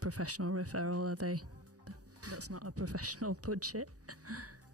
professional referral, are they? That's not a professional budget.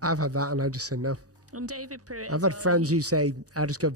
I've had that and I just said no. And David Pruitt. I've had friends who say, I just go,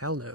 hell no.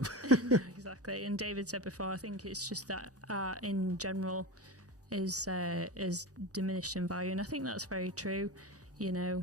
Exactly. And David said before, I think it's just that art in general is diminished in value. And I think that's very true. I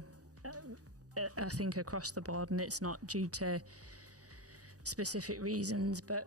think across the board, and it's not due to specific reasons, but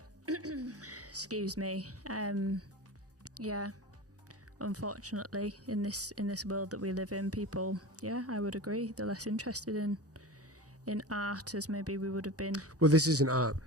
excuse me. Unfortunately, in this world that we live in, people, I would agree, they're less interested in in art as maybe we would have been. Well, this isn't art.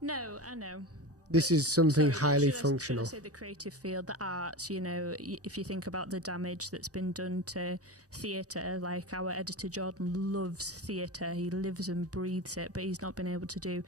No, I know. This is something highly should functional. I say the creative field, the arts, you know, if you think about the damage that's been done to theatre, like our editor Jordan loves theatre, he lives and breathes it, but he's not been able to do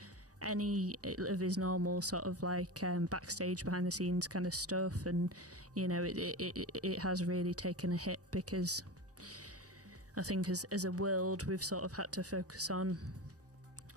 any of his normal sort of like backstage, behind the scenes kind of stuff, and, you know, it has really taken a hit because I think as a world we've sort of had to focus on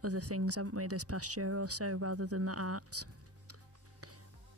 other things, haven't we, this past year or so, rather than the arts.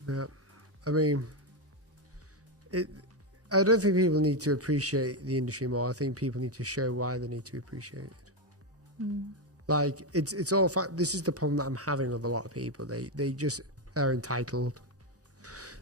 Yeah, I mean, I don't think people need to appreciate the industry more. I think people need to show why they need to appreciate it. Like, it's all fact. This is the problem that I'm having with a lot of people. They just are entitled.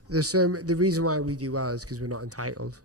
The reason why we do well is because we're not entitled.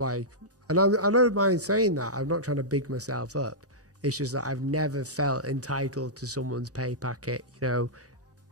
Like, and I don't mind saying that. I'm not trying to big myself up. It's just that I've never felt entitled to someone's pay packet. You know,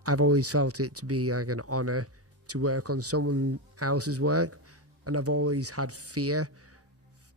I've always felt it to be like an honour to work on someone else's work, and I've always had fear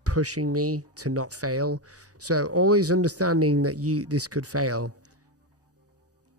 pushing me to not fail. So always understanding that this could fail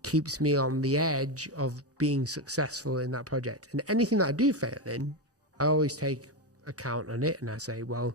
keeps me on the edge of being successful in that project. And anything that I do fail in, I always take account on it, and I say, well,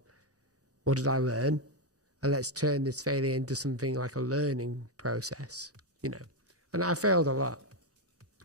what did I learn? And let's turn this failure into something like a learning process, you know. And I failed a lot,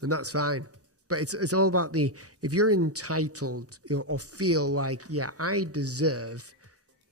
and that's fine. But it's all about if you're entitled or feel like, yeah, I deserve,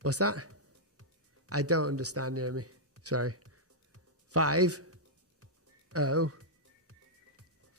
what's that? I don't understand, Jeremy. Sorry. 5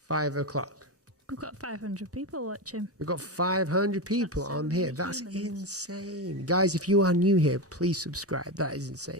o'clock. We've got 500 people watching. We've got 500 people on here. That's insane. Guys, if you are new here, please subscribe. That is insane.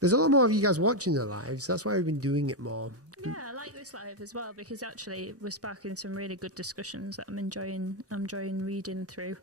There's a lot more of you guys watching the lives. That's why we've been doing it more. Yeah, I like this live as well because actually we're sparking some really good discussions that I'm enjoying reading through.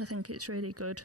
I think it's really good.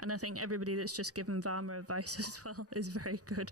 And I think everybody that's just given Varma advice as well is very good.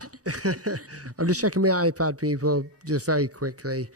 I'm just checking my iPad, people, just very quickly,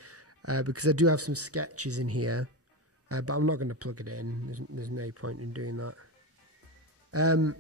because I do have some sketches in here, but I'm not going to plug it in. There's no point in doing that.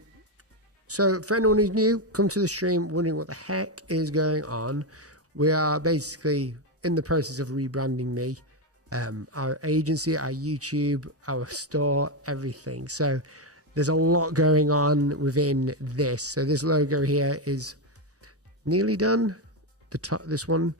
So for anyone who's new, come to the stream wondering what the heck is going on, we are basically in the process of rebranding me, our agency, our YouTube, our store, everything. So there's a lot going on within this. So this logo here is nearly done. This one.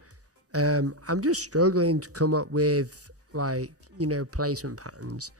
I'm just struggling to come up with, like, you know, placement patterns.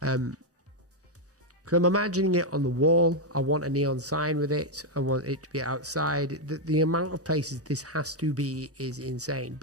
Because I'm imagining it on the wall. I want a neon sign with it. I want it to be outside. The amount of places this has to be is insane.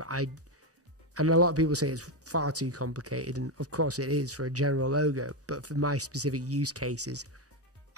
And a lot of people say it's far too complicated, and of course it is for a general logo. But for my specific use cases,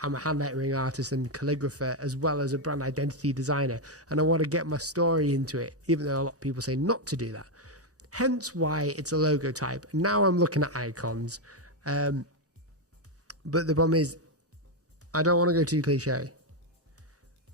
I'm a hand lettering artist and calligrapher, as well as a brand identity designer, and I want to get my story into it, even though a lot of people say not to do that. Hence why it's a logo type. Now I'm looking at icons. But the problem is, I don't want to go too cliche.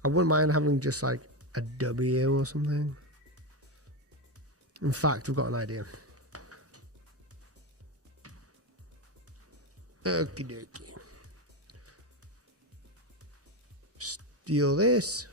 I wouldn't mind having just like a W or something. In fact, I've got an idea. Okie dokie. Steal this.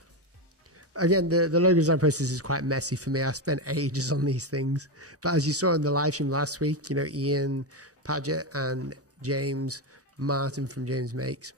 Again, the logo design process is quite messy for me. I spent ages on these things. But as you saw in the live stream last week, you know, Ian Paget and James Martin from James Makes,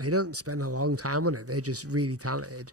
they don't spend a long time on it. They're just really talented.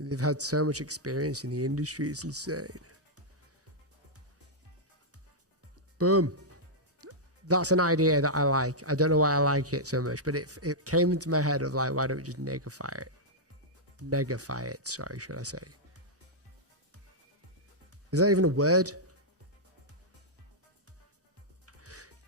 They've had so much experience in the industry. It's insane. Boom. That's an idea that I like. I don't know why I like it so much, but it came into my head of like, why don't we just negify it? Negify it, sorry, should I say. Is that even a word?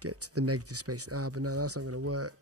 Get to the negative space. But no, that's not going to work.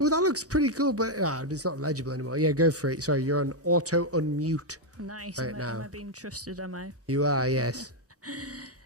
Oh, that looks pretty cool, but it's not legible anymore. Yeah, go for it. Sorry, you're on auto unmute. Nice. Right now. Am I being trusted, am I? You are, yes.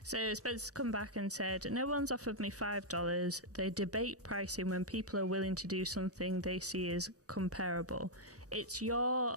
So Spencer's come back and said, no one's offered me $5. They debate pricing when people are willing to do something they see as comparable. It's your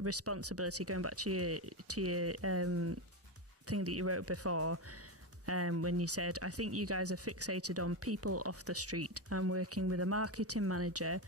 responsibility, going back to your thing that you wrote before, when you said, I think you guys are fixated on people off the street. I'm working with a marketing manager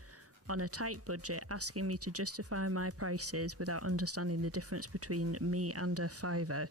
on a tight budget, asking me to justify my prices without understanding the difference between me and a Fiverr.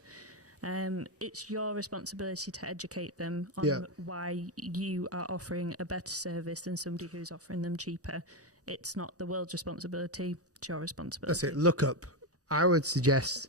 It's your responsibility to educate them on why you are offering a better service than somebody who's offering them cheaper. It's not the world's responsibility, it's your responsibility. That's it. Look up. I would suggest,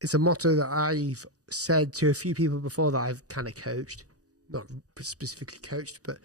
it's a motto that I've said to a few people before that I've kind of coached, not specifically coached, but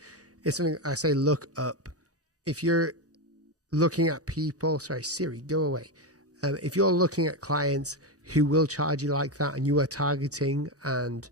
it's something I say, look up. If you're looking at people, sorry, Siri, go away. If you're looking at clients who will charge you like that and you are targeting and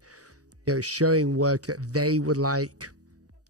showing work that they would like,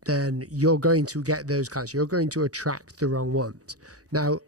then you're going to get those clients. You're going to attract the wrong ones. Now,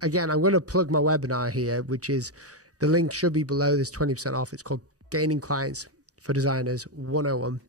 again, I'm going to plug my webinar here, which is, the link should be below. There's 20% off. It's called Gaining Clients for Designers 101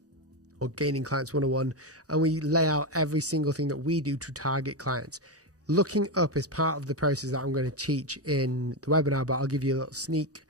or Gaining Clients 101. And we lay out every single thing that we do to target clients. Looking up is part of the process that I'm going to teach in the webinar, but I'll give you a little sneak.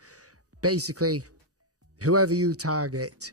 Basically, whoever you target,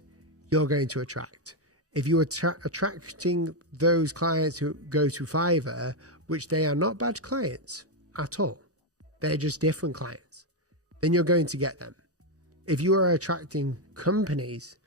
you're going to attract. If you are attracting those clients who go to Fiverr, which they are not bad clients at all, they're just different clients, then you're going to get them. If you are attracting companies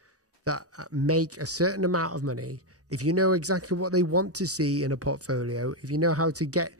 that make a certain amount of money, if you know exactly what they want to see in a portfolio, if you know how to get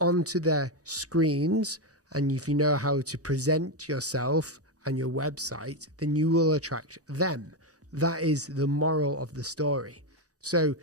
onto their screens, and if you know how to present yourself and your website, then you will attract them. That is the moral of the story. So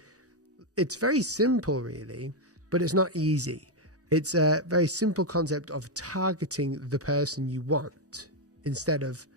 it's very simple, really, but it's not easy. It's a very simple concept of targeting the person you want instead of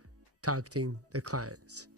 targeting the clients.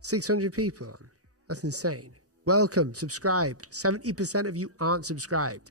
600 people on. That's insane. Welcome, subscribe. 70% of you aren't subscribed.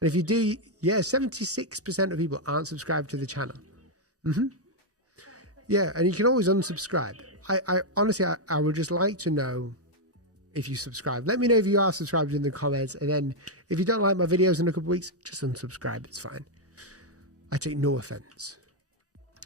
And if you do, 76% of people aren't subscribed to the channel. Yeah, and you can always unsubscribe. I honestly, I would just like to know if you subscribe. Let me know if you are subscribed in the comments. And then if you don't like my videos in a couple of weeks, just unsubscribe. It's fine. I take no offense.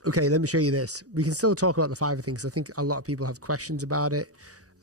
Okay, let me show you this. We can still talk about the Fiverr thing because I think a lot of people have questions about it.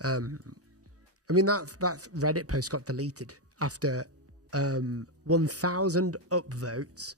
I mean, that Reddit post got deleted after 1,000 upvotes.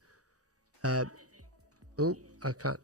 Oh, I can't.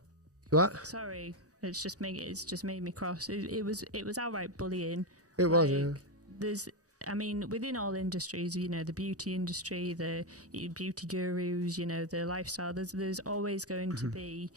What? Sorry, it's just made me cross. It was outright bullying. It was. There's, I mean, within all industries, the beauty industry, the beauty gurus, the lifestyle. There's always going to be,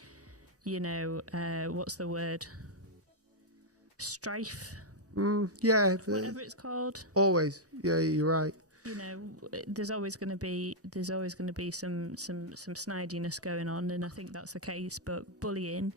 what's the word? Strife. Yeah, whatever it's called. Always. Yeah, you're right. There's always going to be some snidiness going on, and I think that's the case. But bullying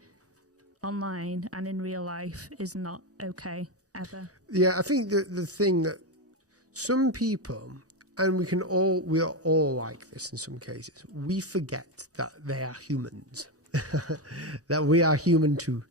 online and in real life is not okay ever. Yeah, I think the thing that some people, and we are all like this in some cases, we forget that they are humans, that we are human too.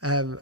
And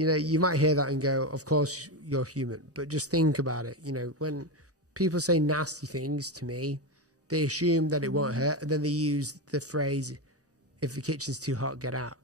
you might hear that and go, of course you're human, but just think about it. When people say nasty things to me, they assume that it won't hurt, and then they use the phrase, if the kitchen's too hot, get out.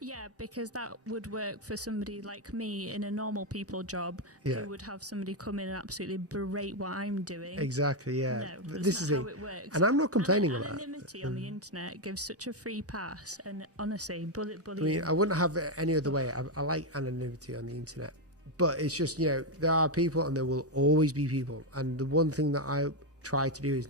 Yeah, because that would work for somebody like me in a normal people job who would have somebody come in and absolutely berate what I'm doing. Exactly, yeah. No, this is how it works. And I'm not complaining about it. Anonymity on the internet gives such a free pass, and honestly, bullying. I mean, I wouldn't have it any other way. I like anonymity on the internet. But it's just, there are people and there will always be people. And the one thing that I try to do is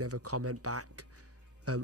never comment back.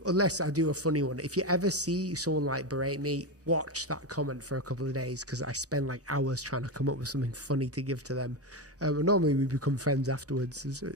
Unless I do a funny one. If you ever see someone berate me, watch that comment for a couple of days, because I spend hours trying to come up with something funny to give to them. And normally we become friends afterwards. So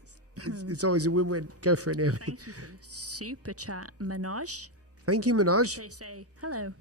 it's always a win-win. Go for it, Naomi. Thank you for the super chat, Manoj. Thank you, Manoj. They say, hello, ...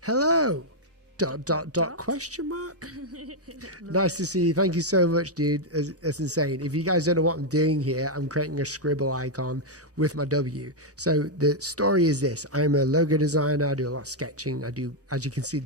Hello, ... question mark. Nice to see you. Thank you so much, dude. It's insane. If you guys don't know what I'm doing here, I'm creating a scribble icon with my W. So the story is this: I'm a logo designer. I do a lot of sketching. I do, as you can see,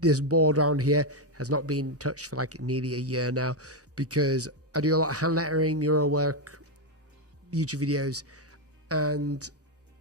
this board around here has not been touched for nearly a year now, because I do a lot of hand lettering, mural work, YouTube videos, and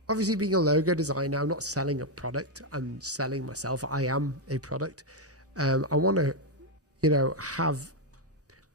obviously, being a logo designer, I'm not selling a product. I'm selling myself. I am a product. I want to, have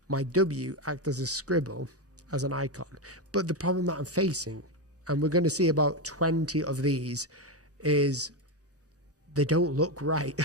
my W act as a scribble as an icon. But the problem that I'm facing, and we're going to see about 20 of these, is they don't look right.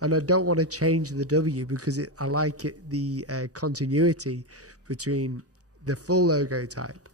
And I don't want to change the W because I like it, the continuity between the full logo type.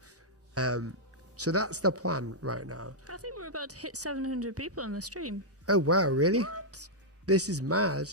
So that's the plan right now. I think we're about to hit 700 people on the stream. Oh, wow, really? What? This is mad.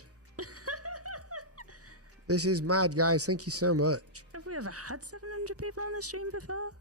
This is mad, guys. Thank you so much. Have we ever had 700 people on the stream before?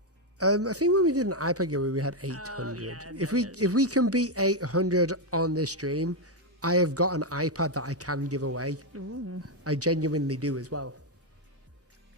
I think when we did an iPad giveaway, we had 800. Oh, yeah, if we can beat 800 on this stream, I have got an iPad that I can give away. Ooh. I genuinely do as well.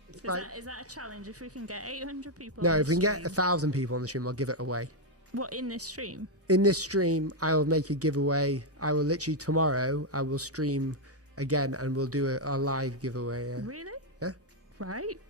Is that a challenge? If we can get 800 people No, on if we the can stream? get 1,000 people on the stream, I'll give it away. What, in this stream? In this stream, I will make a giveaway. I will literally tomorrow, I will stream again and we'll do a live giveaway. Yeah. Really? Yeah. Right.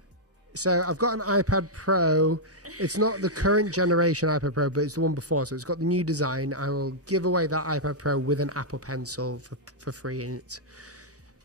So I've got an iPad Pro. It's not the current generation iPad Pro, but it's the one before. So it's got the new design. I will give away that iPad Pro with an Apple Pencil for free. And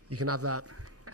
you can have that.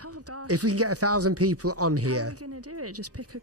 Oh, gosh. If we can get 1,000 people on here. How are we going to do it? Just pick a...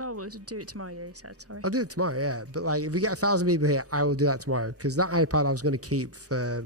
Oh, we'll do it tomorrow, you said, sorry. I'll do it tomorrow, yeah. But like, if we get 1,000 people here, I will do that tomorrow. Because that iPad I was going to keep for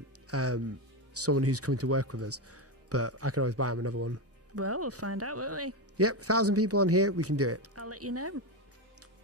someone who's coming to work with us. But I can always buy him another one. Well, we'll find out, won't we? Yep, 1,000 people on here, we can do it. I'll let you know.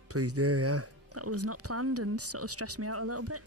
Please do, yeah. That was not planned and sort of stressed me out a little bit.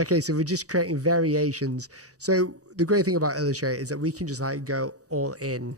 Okay, so we're just creating variations. So the great thing about Illustrator is that we can just like go all in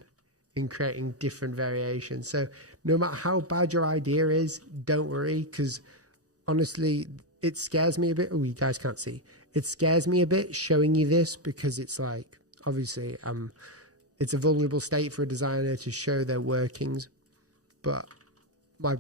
creating different variations. So no matter how bad your idea is, don't worry, because honestly, it scares me a bit. Oh, you guys can't see. It scares me a bit showing you this because it's like, obviously, it's a vulnerable state for a designer to show their workings. But my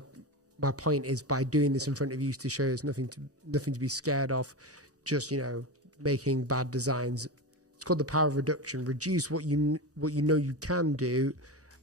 point is, by doing this in front of you to show there's nothing to be scared of, just, you know, making bad designs. It's called the power of reduction. Reduce what you know you can do,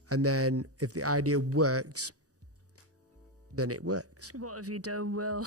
and then if the idea works, then it works. What have you done, Will?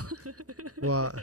What?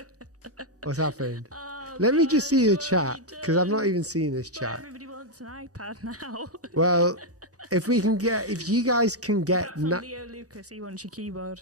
What's happened? Oh, Let me just see the what chat, have you because I'm not done? even seeing this But chat. everybody wants an iPad now. Well, if you guys can get... Apart from Leo Lucas, he wants your keyboard.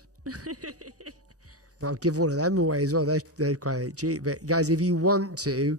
I'll give one of them away as well. They're quite cheap. But guys, if you want to...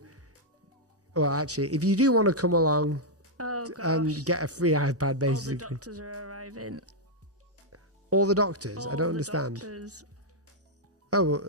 Well, actually, if you do want to come along and get a free iPad, basically. All the doctors are arriving. All the doctors? All I don't the understand. Doctors. Oh,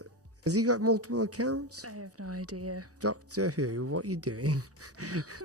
has he got multiple accounts? I have no idea. Doctor Who? What are you doing?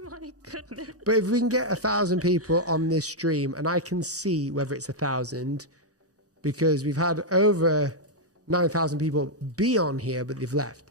My goodness. But if we can get 1,000 people on this stream, and I can see whether it's 1,000, because we've had over 9,000 people be on here, but they've left.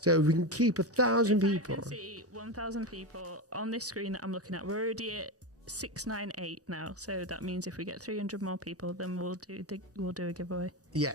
So we can keep 1,000 people. I can see 1,000 people on this screen that I'm looking at. We're already at 698 now, so that means if we get 300 more people, then we'll do a giveaway. Yeah,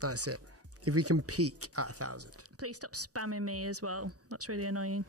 that's it. If we can peak at 1,000. Please stop spamming me as well. That's really annoying.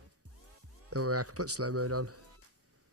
Don't worry, I can put slow mode on,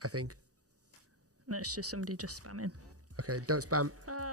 I think. No, it's just somebody just spamming. Okay, don't spam.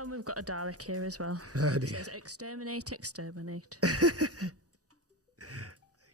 We've got a Dalek here as well. Oh, It says exterminate, exterminate.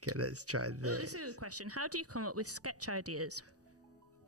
Okay, let's try this. This is a question. How do you come up with sketch ideas?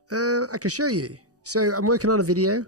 I can show you. So I'm working on a video.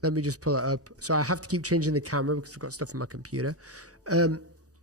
Let me just pull it up. So I have to keep changing the camera because I've got stuff on my computer.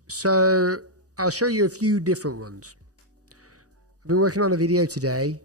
So I'll show you a few different ones. I've been working on a video today.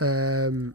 I'll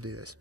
do this.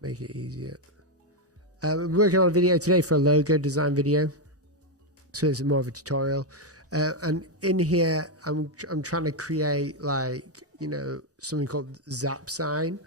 Make it easier. I'm working on a video today for a logo design video. So it's more of a tutorial. And in here, I'm trying to create, like, you know, something called Zap Sign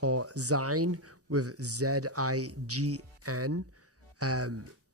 or Zine with Z-I-G-N,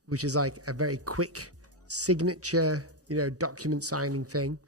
which is like a very quick signature, you know, document signing thing.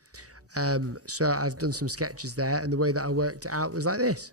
So I've done some sketches there, and the way that I worked it out was like this.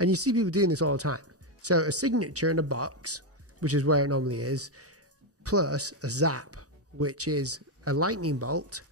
And you see people doing this all the time. So a signature in a box, which is where it normally is, plus a zap, which is a lightning bolt,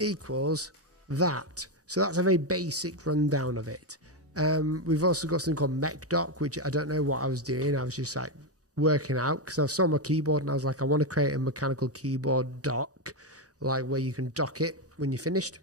equals that. So that's a very basic rundown of it. We've also got something called MechDoc, which I don't know what I was doing. I was just like working out because I saw my keyboard and I was like, I want to create a mechanical keyboard dock, like where you can dock it when you're finished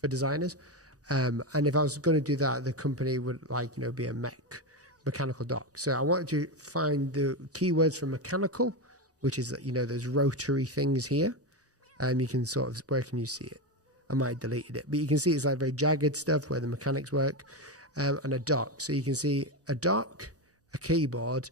for designers. And if I was going to do that, the company would be a mechanical dock. So I wanted to find the keywords for mechanical, which is those rotary things here. You can where can you see it? I might have deleted it, but you can see it's like very jagged stuff where the mechanics work, and a dock. So you can see a dock, a keyboard,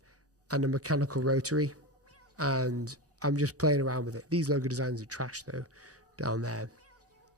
and a mechanical rotary. And I'm just playing around with it. These logo designs are trash though, down there.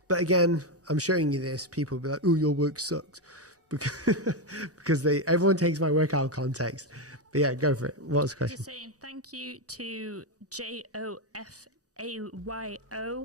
But again, I'm showing you this. People will be like, "Oh, your work sucks," because everyone takes my work out of context. But yeah, go for it. What's the question? Just saying thank you to JOFAYO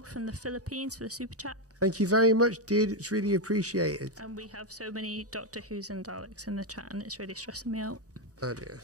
from the Philippines for the super chat. Thank you very much, dude. It's really appreciated. And we have so many Doctor Who's and Daleks in the chat, and it's really stressing me out. Oh dear.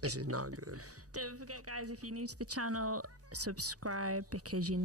This is not good. Don't forget, guys, if you're new to the channel, subscribe, because you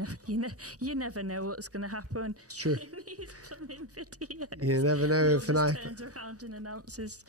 never know what's going to happen. It's true. In these plumbing videos. You never know if an turns around and announces.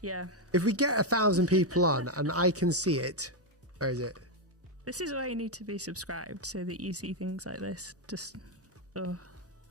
Yeah. If we get 1,000 people on and I can see it, where is it? This is why you need to be subscribed, so that you see things like this. Just,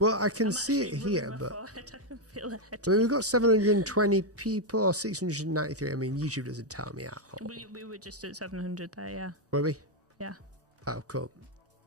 well, I can see it here, but I can feel it. We've got 720 people or 693. I mean, YouTube doesn't tell me at all. We were just at 700 there, yeah. Were we? Yeah. Oh, cool.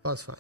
Well, that's fine.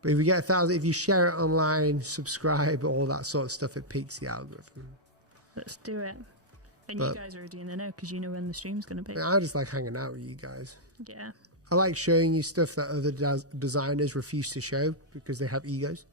But if we get 1,000, if you share it online, subscribe, all that sort of stuff, it peaks the algorithm. Let's do it. And you guys are already in the know because you know when the stream's going to be. I just like hanging out with you guys. Yeah. I like showing you stuff that other designers refuse to show because they have egos.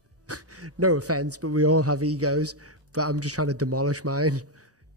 No offense, but we all have egos. But I'm just trying to demolish mine.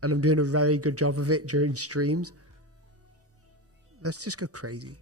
And I'm doing a very good job of it during streams. Let's just go crazy.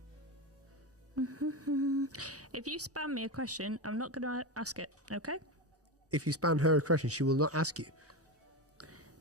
If you spam me a question, I'm not going to ask it, okay? If you spam her a question, she will not ask you.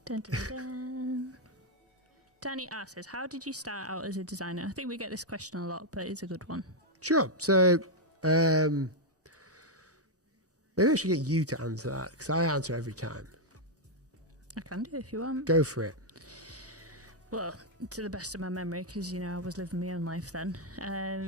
Dun, dun, dun. Danny asks, how did you start out as a designer? I think we get this question a lot, but it's a good one. Sure. So, maybe I should get you to answer that, because I answer every time. I can do if you want. Go for it. Well, to the best of my memory, because, I was living my own life then.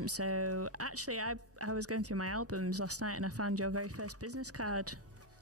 So, actually, I was going through my albums last night and I found your very first business card.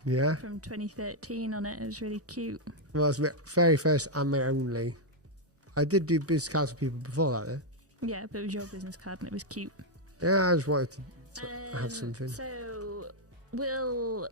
Yeah. From 2013 on it. It was really cute. Well, it's my very first and my only. I did do business cards for people before that, though. Yeah, but it was your business card and it was cute. Yeah, I just wanted to have something. So we'll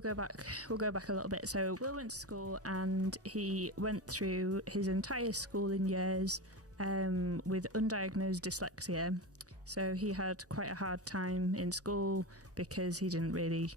go back a little bit. So Will went to school and he went through his entire schooling years with undiagnosed dyslexia. So he had quite a hard time in school because he didn't really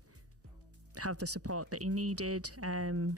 have the support that he needed.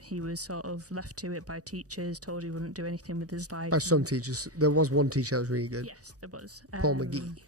He was sort of left to it by teachers, told he wouldn't do anything with his life. By some teachers. There was one teacher that was really good. Yes, there was. Paul McGee.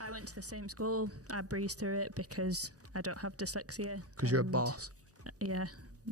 I went to the same school. I breezed through it because I don't have dyslexia. Because you're a boss. Yeah,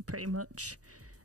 pretty much.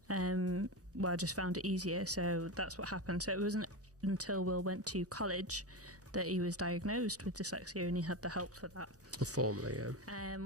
Well, I just found it easier, so that's what happened. So it wasn't until Will went to college that he was diagnosed with dyslexia and he had the help for that. Formally, yeah.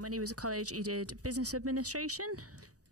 When he was at college, he did business administration.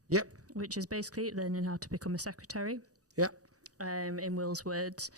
Yep. Which is basically learning how to become a secretary. Yep. In Will's words.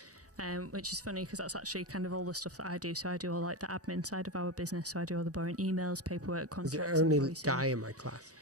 Which is funny because that's actually kind of all the stuff that I do. So I do all like the admin side of our business. So I do all the boring emails, paperwork, contracts. Was the only guy in my class?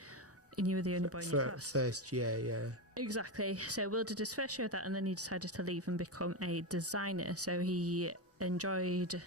And you were the only boy in your class? First year, yeah. Exactly. So Will did his first year of that and then he decided to leave and become a designer. So he enjoyed,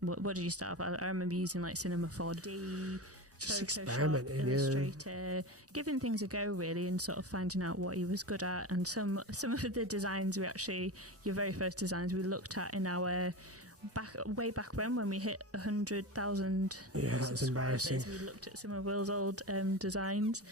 what did you start off? I remember using like Cinema 4D, just experimenting, Illustrator, giving things a go really, and sort of finding out what he was good at. And some of the designs your very first designs we looked at in our way back when we hit 100,000 that's embarrassing. We looked at some of Will's old designs.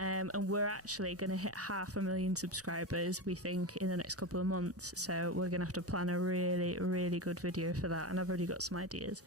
And we're actually going to hit 500,000 subscribers, we think, in the next couple of months. So we're going to have to plan a really, really good video for that. And I've already got some ideas.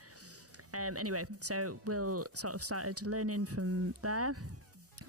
Anyway, so Will sort of started learning from there,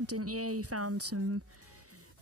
didn't you? You found some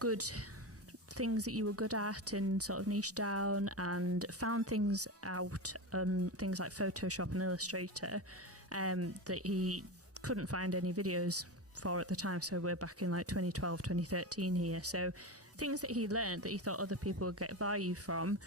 good things that you were good at and sort of niched down and found things out on things like Photoshop and Illustrator that he couldn't find any videos for at the time. So we're back in like 2012, 2013 here. So things that he learned that he thought other people would get value from,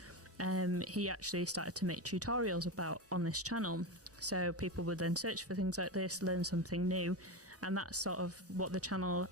he actually started to make tutorials about on this channel. So people would then search for things like this, learn something new, And that's sort of what the channel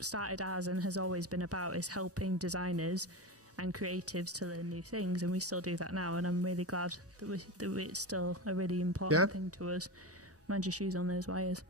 started as and has always been about, is helping designers and creatives to learn new things, and we still do that now, and I'm really glad that it's still a really important thing to us. Mind your shoes on those wires.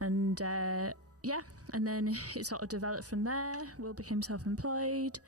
And and then it sort of developed from there. Will became self-employed.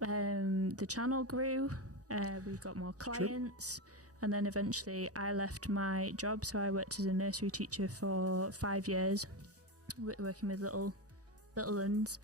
The channel grew. We got more clients. And then eventually I left my job, so I worked as a nursery teacher for 5 years, working with little ones.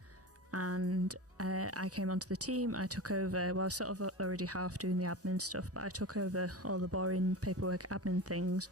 And I came onto the team. I took over, well, I was sort of already half doing the admin stuff, but I took over all the boring paperwork admin things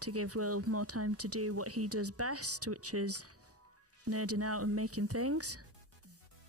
to give Will more time to do what he does best, which is nerding out and making things.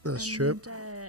That's true.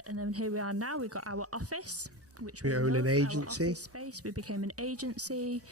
And then here we are now. We've got our office, which we own an agency. Our office space. We became an agency.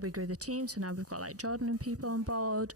We grew the team, so now we've got like Jordan and people on board,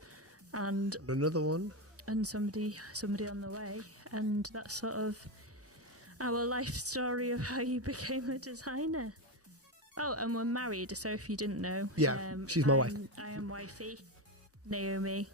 and another one, and somebody on the way. And that's sort of our life story of how you became a designer. Oh, and we're married, so if you didn't know, she's my wife. I am wifey, Naomi.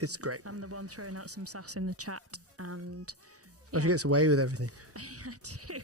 It's great. I'm the one throwing out some sass in the chat, and she gets away with everything. I do.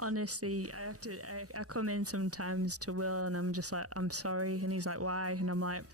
Honestly, I come in sometimes to Will, and I'm just like, I'm sorry, and he's like, why? And I'm like,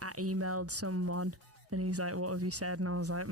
I emailed someone. And he's like, what have you said? And I was like,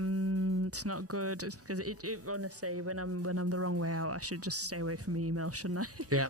it's not good. Because it honestly, when I'm the wrong way out, I should just stay away from email, shouldn't I? Yeah.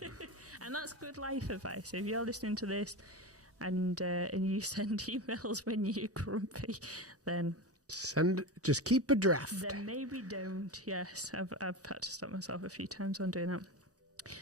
And that's good life advice. If you're listening to this and you send emails when you're grumpy, then just keep a draft. Then maybe don't. Yes, I've had to stop myself a few times on doing that.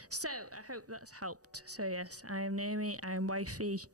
So I hope that's helped. So yes, I am Naomi. I am wifey.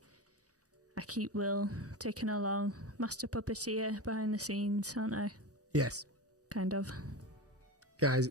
I keep Will ticking along. Master puppeteer behind the scenes, aren't I? Yes. Kind of. Guys,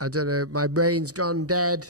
I don't know. My brain's gone dead.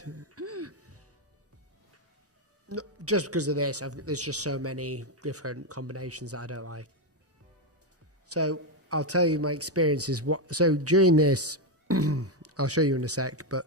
No, just because of this, there's just so many different combinations that I don't like. So I'll tell you my experiences. So during this, I'll show you in a sec. But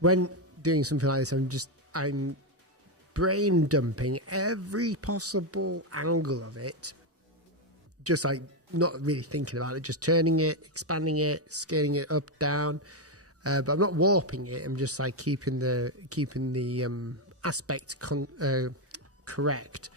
when doing something like this, I'm brain dumping every possible angle of it. Just like not really thinking about it, just turning it, expanding it, scaling it up, down. But I'm not warping it. I'm just like keeping the aspect correct.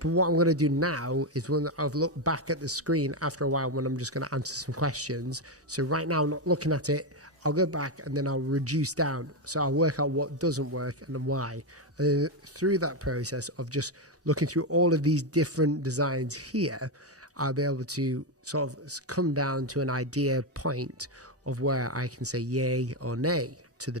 But what I'm going to do now is when I've looked back at the screen after a while, when I'm just going to answer some questions. So right now I'm not looking at it. I'll go back and then I'll reduce down. So I'll work out what doesn't work and why. And through that process of just looking through all of these different designs here, I'll be able to sort of come down to an idea point of where I can say yay or nay to the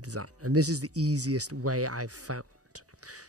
design. And this is the easiest way I've found.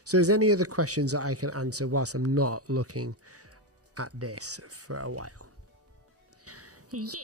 So is there any other questions that I can answer whilst I'm not looking at this for a while? Yes.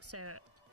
So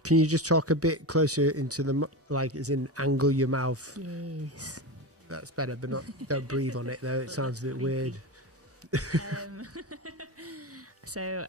can you just talk a bit closer into the, like, as in angle your mouth? Yes. That's better, but don't breathe on it though. It sounds a bit weird. So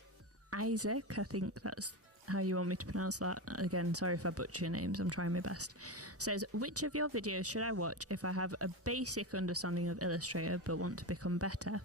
Isaac, I think that's how you want me to pronounce that. Again, sorry if I butcher your names, I'm trying my best. Says, which of your videos should I watch if I have a basic understanding of Illustrator but want to become better?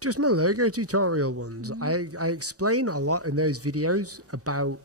Just my logo tutorial ones. I explain a lot in those videos about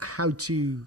how to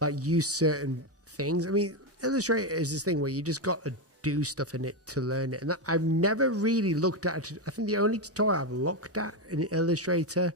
like use certain things. I mean, Illustrator is this thing where you just got to do stuff in it to learn it. And I've never really looked at it. I think the only tutorial I've looked at in Illustrator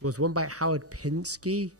was one by Howard Pinsky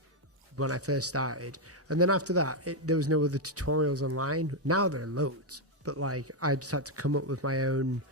when I first started. And then after that, there was no other tutorials online. Now there are loads. But like, I just had to come up with my own.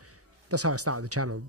That's how I started the channel.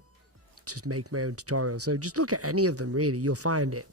Just make my own tutorials. So just look at any of them, really. You'll find it.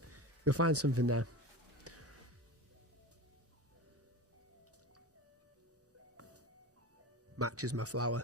You'll find something there. Matches my flower.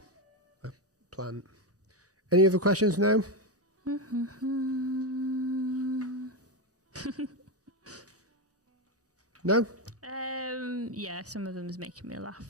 My plant. Any other questions now? No? Yeah, some of them is making me laugh.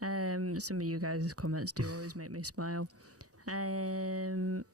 Some of you guys' comments do always make me smile. I'm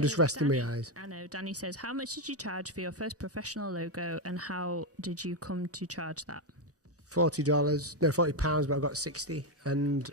just resting my eyes. I know. Danny says, how much did you charge for your first professional logo and how did you come to charge that? $40. No, £40, but I got 60. And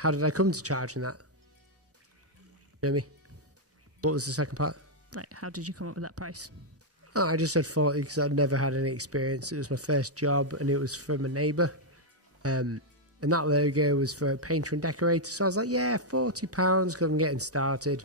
how did I come to charging that? You know me? What was the second part? Like, how did you come up with that price? Oh, I just said 40 because I'd never had any experience. It was my first job, and it was from a neighbour. And that logo was for a painter and decorator. So I was like, yeah, £40 because I'm getting started.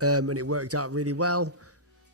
And it worked out really well.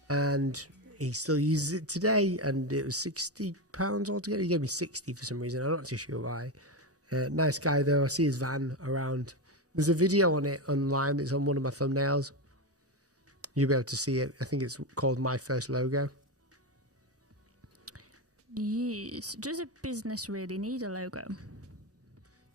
And he still uses it today. And it was £60 altogether. He gave me 60 for some reason. I'm not too sure why. Nice guy, though. I see his van around. There's a video on it online. It's on one of my thumbnails. You'll be able to see it. I think it's called My First Logo. Yes. Does a business really need a logo?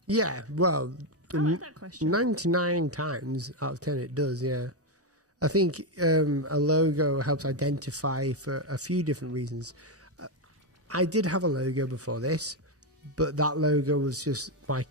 Yeah, well, I like that question. 99 times out of 10 it does, yeah. I think a logo helps identify for a few different reasons. I did have a logo before this, but that logo was just my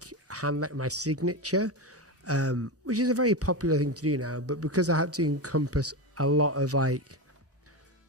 signature, which is a very popular thing to do now. But because I had to encompass a lot of like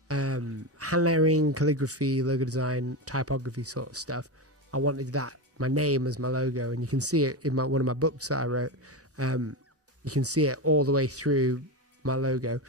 hand lettering, calligraphy, logo design, typography sort of stuff, I wanted that, my name as my logo, and you can see it in one of my books that I wrote. You can see it all the way through my logo.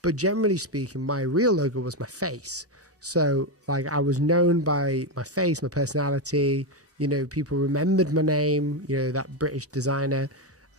But generally speaking, my real logo was my face. So like I was known by my face, my personality, you know, people remembered my name, you know, that British designer.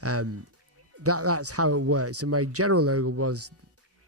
That's how it works. So my general logo was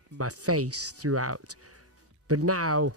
my face throughout. But now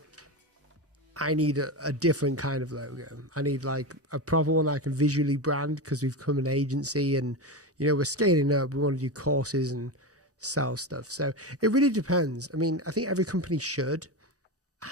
I need a different kind of logo. I need like a proper one that I can visually brand, because we've become an agency and, you know, we're scaling up. We want to do courses and sell stuff. So it really depends. I mean, I think every company should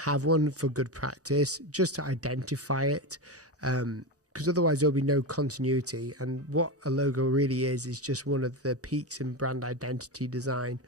have one for good practice, just to identify it, because otherwise there'll be no continuity. And what a logo really is just one of the peaks in brand identity design.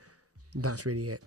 That's really it.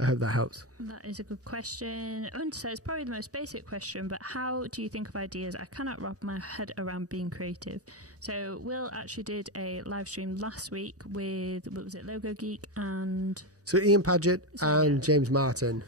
I hope that helps. That is a good question. So it's probably the most basic question, but how do you think of ideas? I cannot wrap my head around being creative. So Will actually did a live stream last week with, what was it, Logo Geek and... So Ian Paget and James Martin.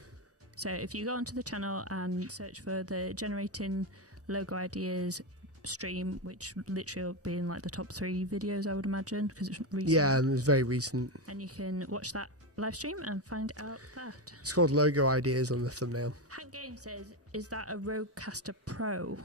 So if you go onto the channel and search for the Generating Logo Ideas stream, which literally will be in like the top 3 videos, I would imagine, because it's recent. Yeah, and it's very recent. And you can watch that live stream and find out that. It's called Logo Ideas on the thumbnail. Hank Game says, is that a Rodecaster Pro?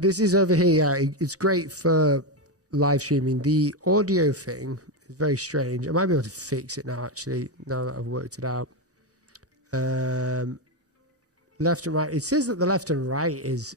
This is over here, yeah. It's great for live streaming. The audio thing is very strange. I might be able to fix it now, actually, now that I've worked it out. Left and right. It says that the left and right is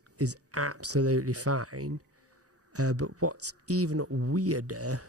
absolutely fine. But what's even weirder...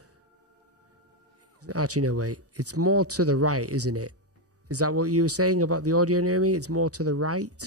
Actually, no, wait. It's more to the right, isn't it? Is that what you were saying about the audio, Naomi? It's more to the right?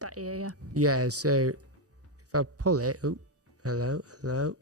That ear, yeah. Yeah, so if I pull it... Oh, hello.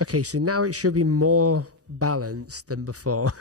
Okay, so now it should be more balanced than before.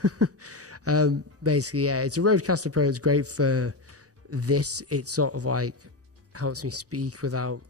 Basically, yeah, it's a Rodecaster Pro. It's great for this. It sort of like helps me speak without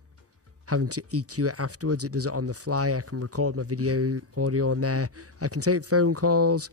having to EQ it afterwards. It does it on the fly. I can record my video audio on there. I can take phone calls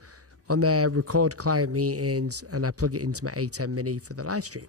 on there, record client meetings, and I plug it into my A10 Mini for the live stream.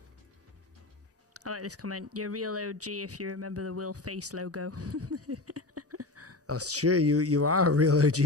I like this comment. You're a real OG if you remember the Will Face logo. That's true. You are a real OG,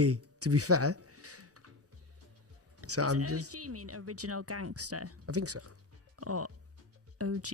to be fair. So Does I'm OG just... mean original gangster? I think so. Or OG?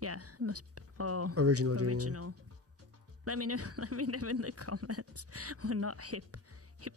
Yeah, it must be. Or original. Let me know. Let me know in the comments. We're not hip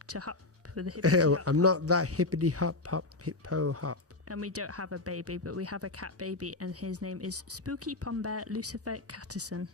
to hop with a hippity hop. I'm not that hippity hop hippo hop. And we don't have a baby, but we have a cat baby, and his name is Spooky Pombear Lucifer Paterson,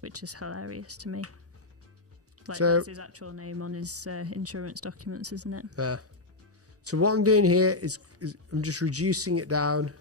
which is hilarious to me. Like, so, that's his actual name on his insurance documents, isn't it? Yeah. So what I'm doing here is I'm just reducing it down.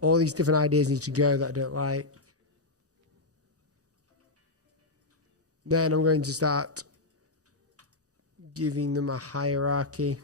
All these different ideas need to go that I don't like. Then I'm going to start giving them a hierarchy.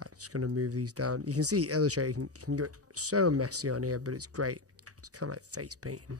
I'm just going to move these down. You can see Illustrator, you can get so messy on here, but it's great. It's kind of like face painting.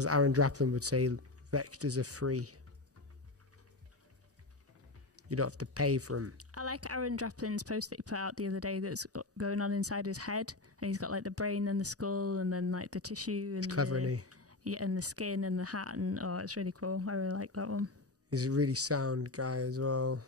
As Aaron Draplin would say, vectors are free. You don't have to pay for them. I like Aaron Draplin's post that he put out the other day that's going on inside his head, and he's got like the brain and the skull and then like the tissue and It's clever, isn't he? Yeah, and the skin and the hat, and oh, it's really cool. I really like that one. He's a really sound guy as well.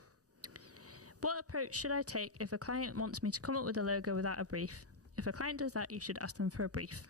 What approach should I take if a client wants me to come up with a logo without a brief? If a client does that, you should ask them for a brief.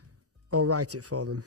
Or write it for them.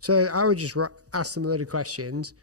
So I would just ask them a load of questions,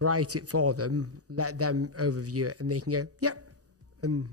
write it for them, let them overview it, and they can go, yep. And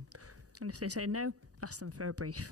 if they say no, ask them for a brief.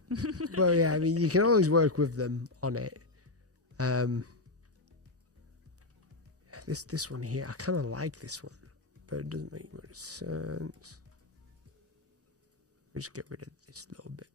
well, yeah, I mean, you can always work with them on it. This one here, I kind of like this one, but it doesn't make much sense. Just get rid of this little bit.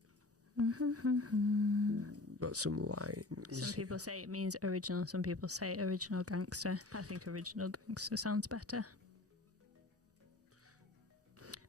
Got some lines. Some people say it means original, some people say original gangster. I think original gangster sounds better.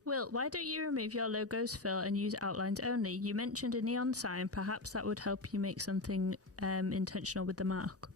Will, why don't you remove your logo's fill and use outlines only? You mentioned a neon sign. Perhaps that would help you make something intentional with the mark.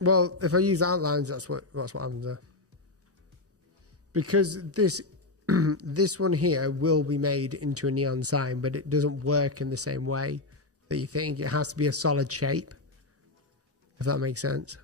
Well, if I use outlines, that's what happens there. Because this this one here will be made into a neon sign, but it doesn't work in the same way that you think. It has to be a solid shape, if that makes sense.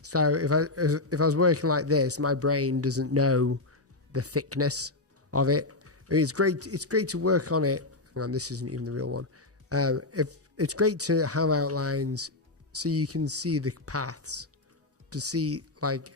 So if I was working like this, my brain doesn't know the thickness of it. I mean, it's great to work on it. Hang on, this isn't even the real one. If it's great to have outlines so you can see the paths, to see like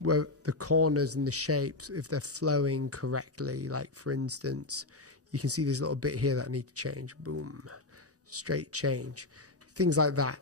where the corners and the shapes, if they're flowing correctly. Like for instance, you can see this little bit here that I need to change. Boom, straight change, things like that.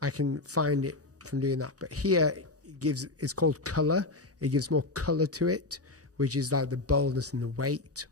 I can find it from doing that. But here it's called color. It gives more color to it, which is like the boldness and the weight.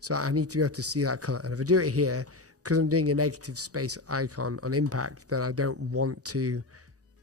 So I need to be able to see that color. And if I do it here, because I'm doing a negative space icon on impact, then I don't want to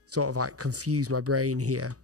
sort of like confuse my brain here,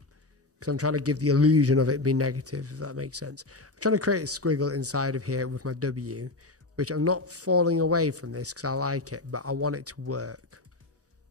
because I'm trying to give the illusion of it being negative, if that makes sense. I'm trying to create a squiggle inside of here with my W, which I'm not falling away from this because I like it, but I want it to work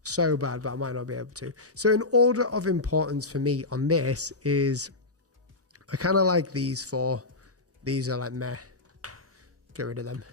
so bad, but I might not be able to. So in order of importance for me on this is, I kind of like these four. These are like meh. Get rid of them.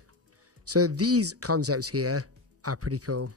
So these concepts here are pretty cool.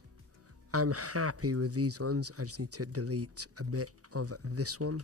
I'm happy with these ones. I just need to delete a bit of this one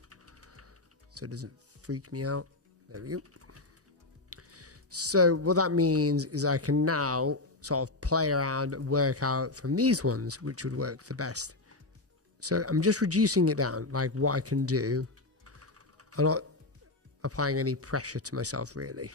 so it doesn't freak me out. There we go. So what that means is I can now sort of play around, work out from these ones which would work the best. So I'm just reducing it down, like what I can do. I'm not applying any pressure to myself really,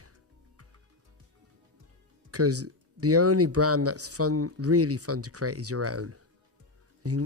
because the only brand that's fun, really fun to create, is your own.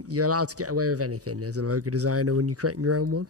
You're allowed to get away with anything as a logo designer when you're creating your own one.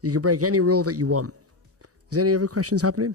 You can break any rule that you want. Is any other questions happening?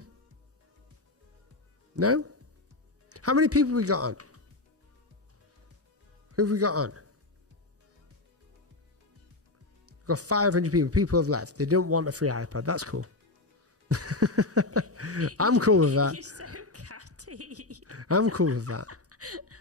No? How many people we got on? Who have we got on? We've got 500 people. People have left. They don't want a free iPad. That's cool. I'm cool with that. You're so catty. I'm cool with that.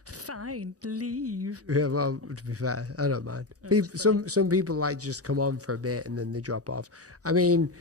Fine, leave. Yeah, well, to be fair, I don't mind. Some people like just come on for a bit and then they drop off. I mean,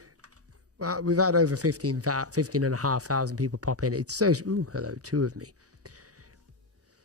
well, we've had over 15,500 people pop in. It's so... Ooh, hello, two of me.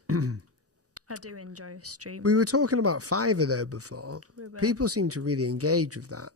I do enjoy a stream. We were talking about Fiverr, though, before. People seem to really engage with that,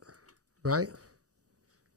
right?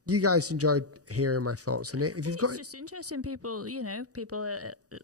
You guys enjoyed hearing my thoughts on it. If you've got, it's just interesting. People, people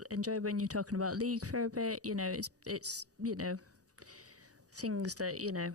enjoy when you're talking about League for a bit. It's things that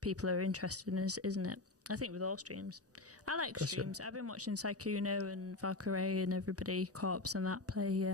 people are interested in, isn't it? I think with all streams, I like streams. I've been watching Saikuno and Valkyrie and everybody, Corpse and that play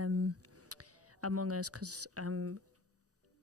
Among Us because I'm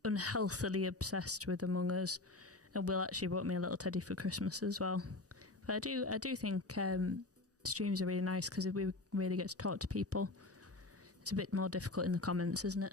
unhealthily obsessed with Among Us, and Will actually bought me a little teddy for Christmas as well. But I do think streams are really nice because we really get to talk to people. It's a bit more difficult in the comments, isn't it?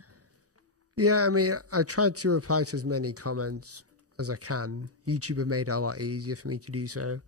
Yeah, I mean, I tried to reply to as many comments as I can. YouTube have made it a lot easier for me to do so.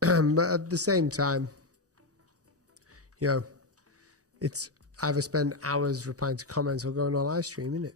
But at the same time, it's either spend hours replying to comments or going on live stream, isn't it?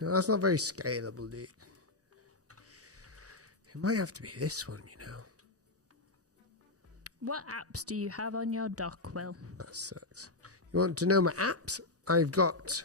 That's not very scalable, dude. It might have to be this one, What apps do you have on your dock, Will? That sucks. You want to know my apps? I've got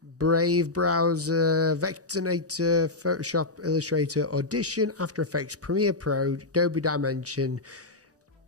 Brave Browser, Vectornator, Photoshop, Illustrator, Audition, After Effects, Premiere Pro, Adobe Dimension,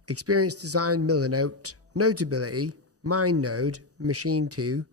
Experience Design, Millernote, Notability, MindNode, Machine 2,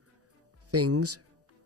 Things,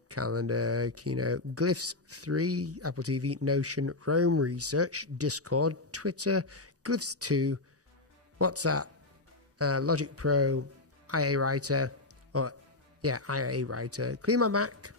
Calendar, Keynote, Glyphs 3, Apple TV, Notion, Roam Research, Discord, Twitter, Glyphs 2, WhatsApp, Logic Pro, IA Writer, IA Writer, Clean My Mac,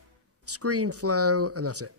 ScreenFlow, and that's it.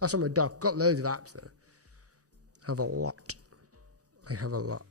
That's on my dock. Got loads of apps though. I have a lot.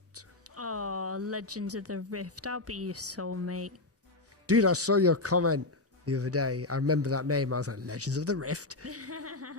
Oh, Legends of the Rift. I'll be your soulmate. Dude, I saw your comment the other day. I remember that name. I was like, Legends of the Rift.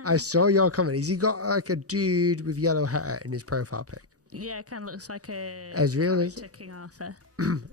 I saw your comment. Has he got like a dude with yellow hair in his profile pic? Yeah, it kind of looks like a Ezreal, is it? King Arthur.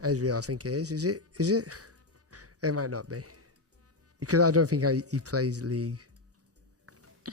Ezreal, I think it is. Is it? It might not be. Because I don't think he plays League.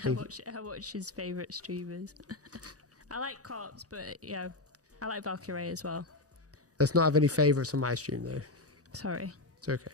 I watch his favourite streamers. I like Corpse, but yeah, I like Valkyrie as well. Let's not have any favourites on my stream though. Sorry. It's okay.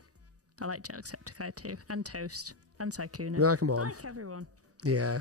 I like Jacksepticeye too. And Toast. And Sykuna. You like them all? I like everyone. Yeah.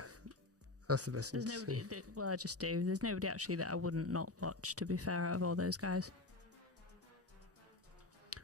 That's the best thing There's to nobody see. well, I just do. There's nobody actually that I wouldn't not watch, to be fair, out of all those guys.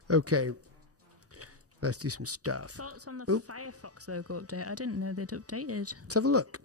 Okay. Let's do some stuff. Thoughts on the Firefox logo update? I didn't know they'd updated. Let's have a look.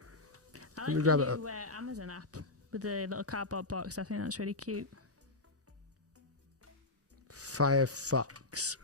I Let me like grab the it up. new Amazon app with the little cardboard box. I think that's really cute. Firefox.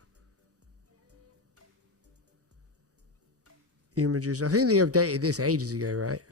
Images. I think they updated this ages ago, right?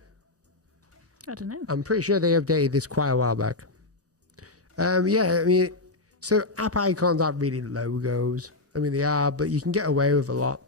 I don't know. I'm pretty sure they updated this quite a while back. Yeah, I mean, so app icons aren't really logos. I mean, they are, but you can get away with a lot.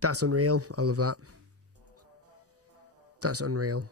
That's unreal. I love that. That's unreal.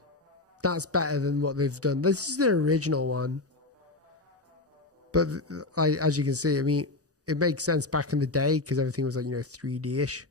That's better than what they've done. This is the original one. But as you can see, I mean, it makes sense back in the day because everything was like, 3D-ish.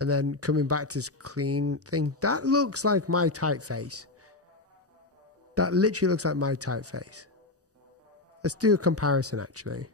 And then coming back to this clean thing, that looks like my typeface. That literally looks like my typeface. Let's do a comparison, actually.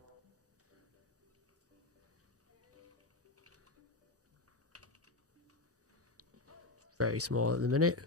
Very small at the minute.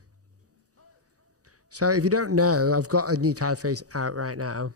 So if you don't know, I've got a new typeface out right now.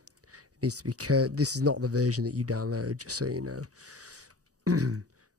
It needs to be this is not the version that you download, just so you know.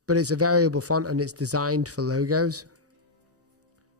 But it's a variable font and it's designed for logos.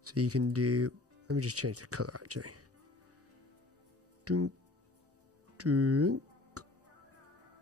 So you can do, let me just change the color actually. To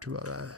about there.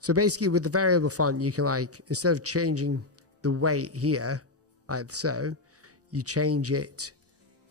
So basically with the variable font, you can instead of changing the weight here, like so, you change it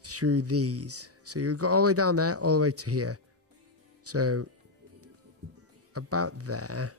through these. So you go all the way down there, all the way to here. So about there.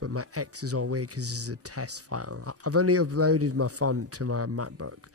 But my X is all weird because this is a test file. I've only uploaded my font to my MacBook.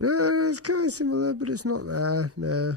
It's kind of similar, but it's not there. No.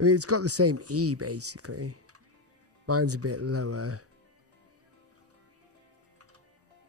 I mean, it's got the same E, basically. Mine's a bit lower.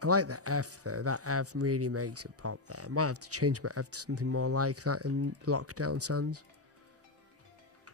I like the F, though. That F really makes it pop there. I might have to change my F to something more like that in Lockdown Sans.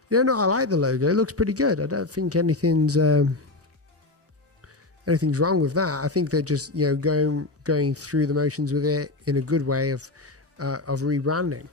Yeah, no, I like the logo. It looks pretty good. I don't think anything's wrong with that. I think they're just going through the motions with it in a good way of rebranding.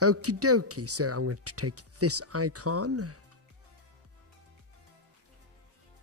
Okie dokie. So I'm going to take this icon.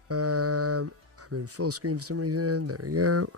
I'm in full screen for some reason. There we go.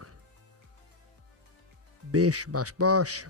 Bish bash bosh.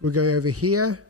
We're going over here.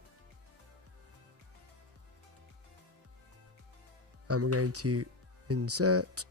And we're going to insert.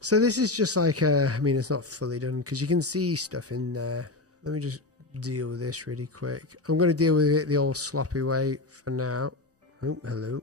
So this is just like I mean, it's not fully done because you can see stuff in there. Let me just deal with this really quick. I'm going to deal with it the old sloppy way for now. Oh, hello.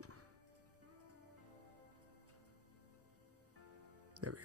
There we go.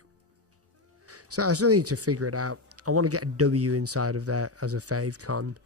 So I still need to figure it out. I want to get a W inside of there as a favicon.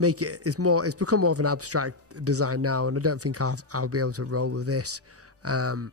Make it, it's become more of an abstract design now, and I don't think I'll be able to roll with this. But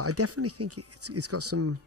I definitely think it's got some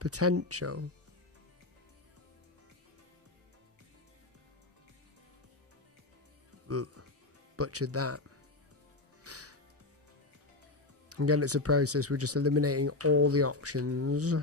potential. butchered that. Again, it's a process. We're just eliminating all the options.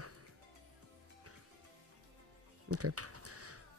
Okay,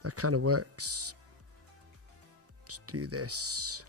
that kind of works. Let's do this.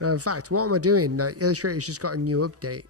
In fact, what am I doing? Illustrator's just got a new update.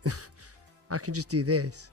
I can just do this.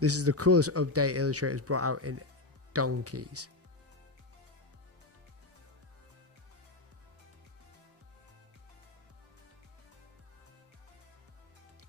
This is the coolest update Illustrator's brought out in donkeys.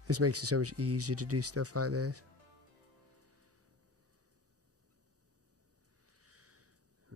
This makes it so much easier to do stuff like this.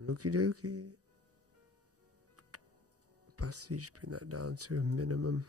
Okie dokie. Passage, bring that down to a minimum.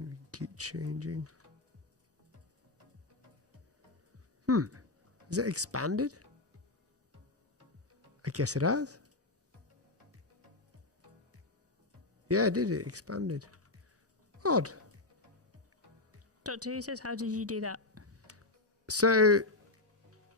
We keep changing. Is it expanded? I guess it has. Yeah, it did. It expanded. Odd. Dr. Who says, how did you do that? So,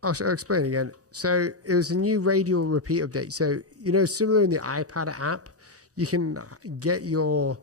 I'll explain again. So, it was a new Radial repeat update. So, you know, similar in the iPad app, you can get your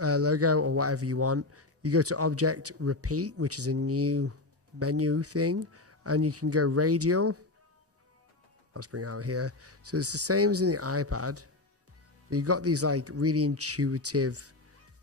logo or whatever you want. You go to Object Repeat, which is a new menu thing, and you can go Radial. Let's bring it out here. So, it's the same as in the iPad. You've got these like really intuitive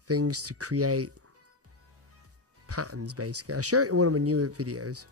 things to create patterns, basically. I'll show it in one of my newer videos.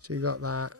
So you got that.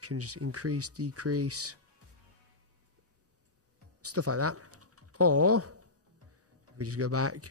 You can just increase, decrease, stuff like that. Or if we just go back,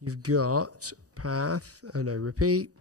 you've got path, repeat,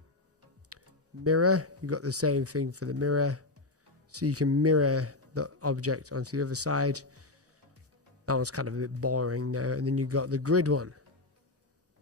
mirror. You've got the same thing for the mirror. So you can mirror the object onto the other side. That one's kind of a bit boring now. And then you've got the grid one,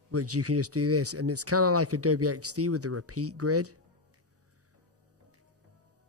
which you can just do this. And it's kind of like Adobe XD with the repeat grid,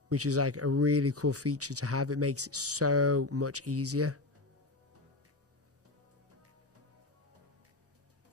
which is like a really cool feature to have. It makes it so much easier.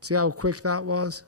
See how quick that was?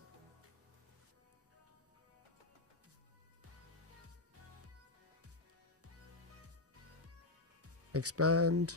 Expand.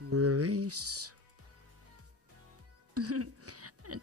Release.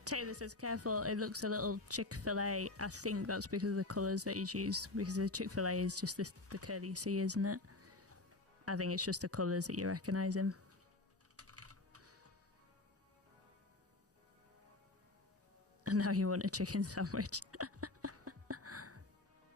Taylor says, careful, it looks a little Chick-fil-A. I think that's because of the colours that he's used, because the Chick-fil-A is just the curly C, isn't it? I think it's just the colours that you recognise him. And now you want a chicken sandwich.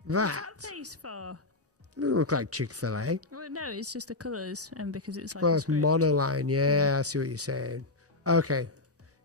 That What's that taste for? doesn't look like Chick-fil-A. Well, no, it's just the colours, and because it's like Well, it's monoline. Yeah, I see what you're saying. Okay.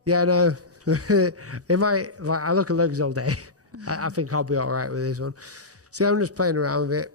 Yeah, no. If I look at logos all day, I think I'll be all right with this one. See, I'm just playing around with it.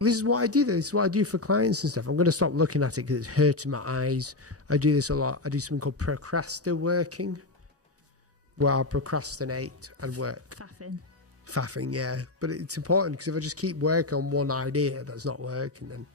This is what I do. This is what I do for clients and stuff. I'm going to stop looking at it because it's hurting my eyes. I do this a lot. I do something called procrastinating working, where I'll procrastinate and work. Faffing, yeah. But it's important because if I just keep working on one idea that's not working, then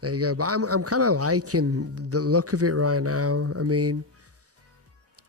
there you go. But I'm kind of liking the look of it right now. I mean,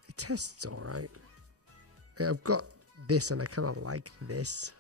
it tests all right. I've got this and I kind of like this.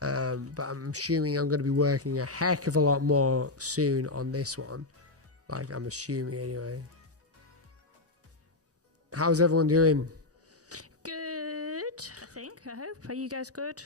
But I'm assuming I'm going to be working a heck of a lot more soon on this one. Like, I'm assuming anyway. How's everyone doing? Good, I think. I hope. Are you guys good?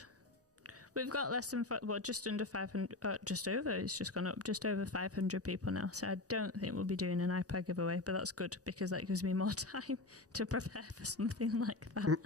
We've got less than, just under 500, just over. It's just gone up, just over 500 people now. So I don't think we'll be doing an iPad giveaway, but that's good because that gives me more time to prepare for something like that.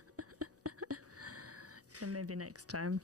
So maybe next time.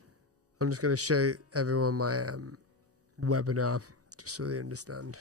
I'm just going to show everyone my webinar, just so they understand.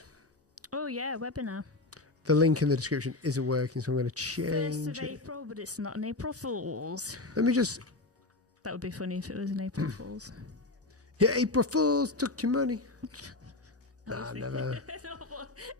Oh yeah, webinar. The link in the description isn't working, so I'm going to change 1st of April, but it's not an April Fool's. Let me just... That would be funny if it was an April Fool's. Yeah, April Fools took your money. Nah, never.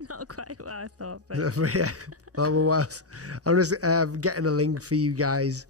Not quite what I thought, but... Yeah, well, what else? I'm just getting a link for you guys.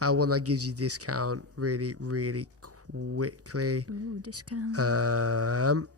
One that gives you discount really, really quickly. Ooh, discount.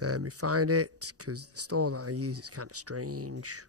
Let me find it, because the store that I use is kind of strange.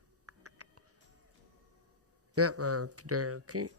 Yep, okay.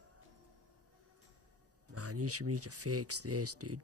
Man, you should need to fix this, dude.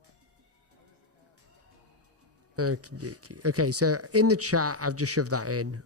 Okay, so in the chat, I've just shoved that in.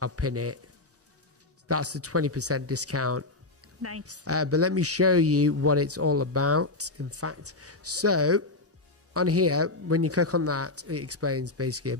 I'll pin it. That's the 20% discount. Nice. But let me show you what it's all about, in fact. So, on here, when you click on that, it explains basically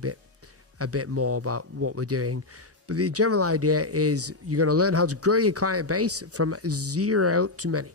a bit more about what we're doing. But the general idea is you're going to learn how to grow your client base from 0 to many.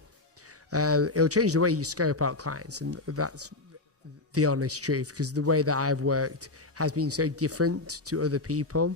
It'll change the way you scope out clients, and that's the honest truth, because the way that I've worked has been so different to other people.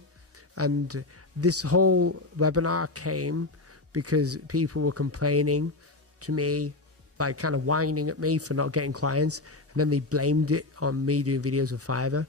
And this whole webinar came because people were complaining to me, like kind of whining at me for not getting clients, and then they blamed it on me doing videos with Fiverr.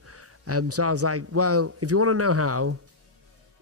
So I was like, well, if you want to know how,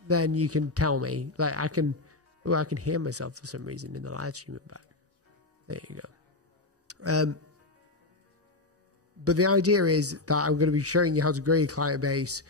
then you can tell me. Like I can hear myself for some reason in the live stream back. There you go. But the idea is that I'm going to be showing you how to grow your client base,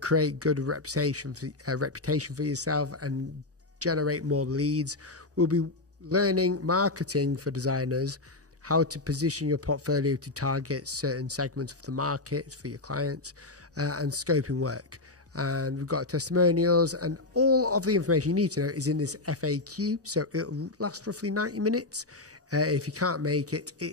create good reputation for yourself, and generate more leads. We'll be learning marketing for designers, how to position your portfolio to target certain segments of the market for your clients, and scoping work. And we've got testimonials, and all of the information you need to know is in this FAQ. So it'll last roughly 90 minutes. If you can't make it, it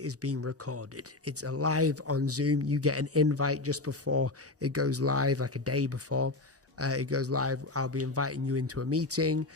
is being recorded. It's live on Zoom. You get an invite just before it goes live, like a day before it goes live. I'll be inviting you into a meeting.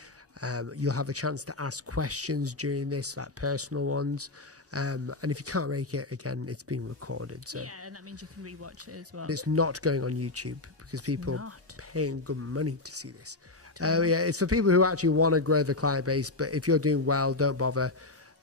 You'll have a chance to ask questions during this, like personal ones. And if you can't make it, again, it's being recorded. So yeah, and that means you can rewatch it as well. it's not going on YouTube because people are paying good money to see this. Yeah, it's for people who actually want to grow the client base. But if you're doing well, don't bother.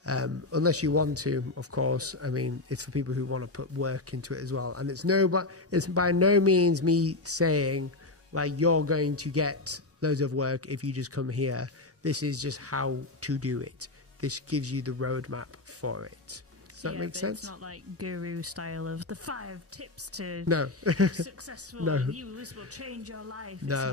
Unless you want to, of course. I mean, it's for people who want to put work into it as well. And it's by no means me saying like you're going to get loads of work if you just come here. This is just how to do it. This gives you the roadmap for it. Does that make sense? It's not like guru style of the 5 tips to successful viewers will change your life. No. It's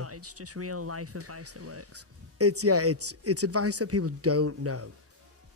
not. It's just real life advice that works. It's advice that people don't know.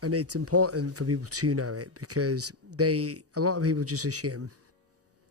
And it's important for people to know it because a lot of people just assume,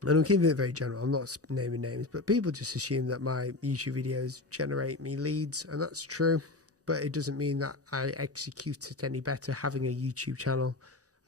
and I'm keeping it very general, I'm not naming names, but people just assume that my YouTube videos generate me leads, and that's true, but it doesn't mean that I execute it any better having a YouTube channel.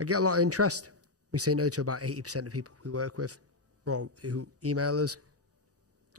I get a lot of interest. We say no to about 80% of people we work with or who email us.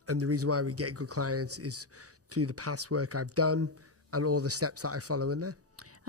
And the reason why we get good clients is through the past work I've done and all the steps that I follow in there.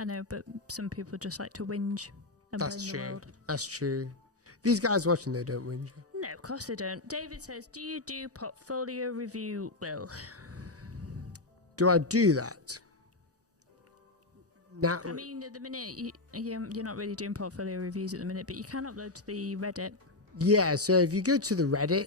I know, but some people just like to whinge and blame the world. That's true. These guys watching, they don't whinge. No, of course they don't. David says, do you do portfolio review, Will? Do I do that? Now, I mean, at the minute, you're not really doing portfolio reviews at the minute, but you can upload to the Reddit. Yeah, so if you go to the Reddit,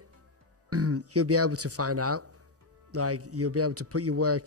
you'll be able to find out. Like, you'll be able to put your work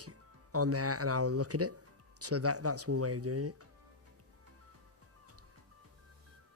on there and I'll look at it. So that's one way of doing it.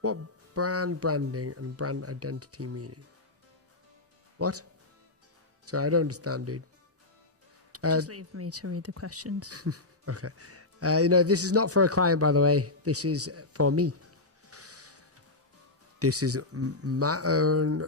What branding and brand identity meaning? What? So I don't understand, dude. Just leave me to read the questions. Okay. This is not for a client, by the way. This is for me. This is my own,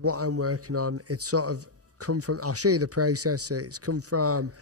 what I'm working on. It's sort of come from, I'll show you the process. So it's come from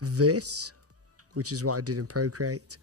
this, which is what I did in Procreate,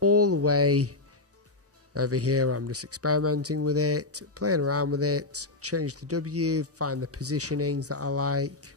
all the way over here. I'm just experimenting with it, playing around with it, change the W, find the positionings that I like,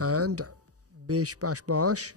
and bish bash bosh.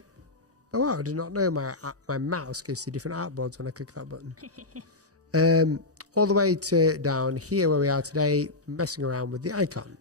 Oh wow, I did not know my mouse goes to different artboards when I click that button. All the way to down here where we are today, messing around with the icon.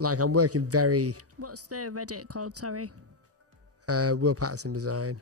Like I'm working very... What's the Reddit called, sorry? Will Paterson Design.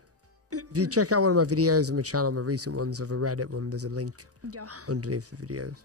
If you check out one of my videos on my channel, my recent ones of a Reddit one, there's a link underneath the videos.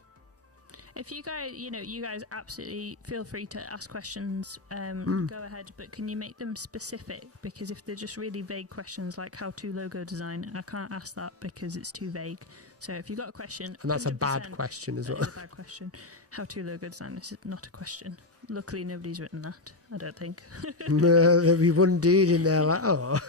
If you guys, you guys absolutely feel free to ask questions. Go ahead, but can you make them specific? Because if they're just really vague questions like how to logo design, I can't ask that because it's too vague. So if you've got a question, and that's a bad question as well. That is a bad question. How to logo design is not a question. Luckily, nobody's written that. I don't think. No, there'll be one dude in there like, oh.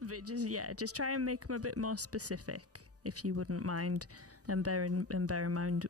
But just try and make them a bit more specific, if you wouldn't mind. And bear in mind,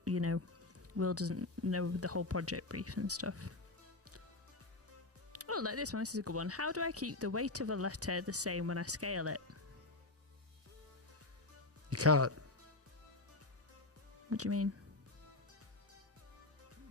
Will doesn't know the whole project brief and stuff. Oh, like this one. This is a good one. How do I keep the weight of a letter the same when I scale it? You can't. What do you mean?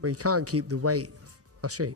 Well, you can't keep the weight. I'll show you.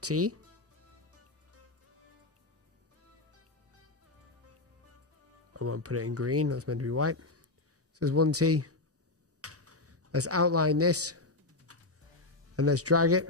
T. I won't put it in green. That's meant to be white. There's 1T. Let's outline this. And let's drag it.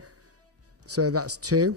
So that's 2.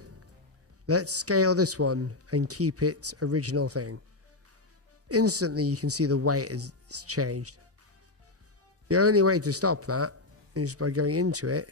Let's scale this one and keep its original thing. Instantly you can see the weight is changed. The only way to stop that is by going into it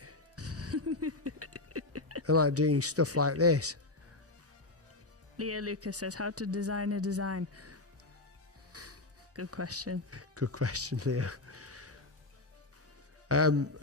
and like doing stuff like this. Leah Lucas says, how to design a design. Good question. Good question, Leah.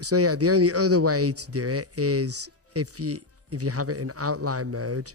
So yeah, the only other way to do it is if you have it in outline mode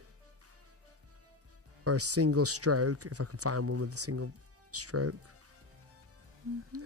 or a single stroke. If I can find one with a single stroke.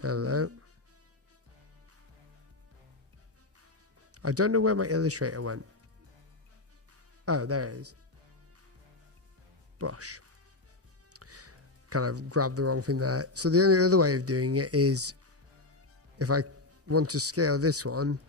Hello. I don't know where my Illustrator went. Oh, there it is. Brush. Kind of grabbed the wrong thing there. So the only other way of doing it is if I want to scale this one,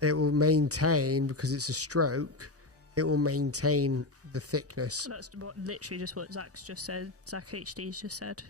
it will maintain, because it's a stroke, it will maintain the thickness. That's literally just what Zach's just said. Zach HD's just said.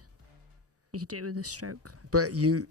You could do it with a stroke. But you,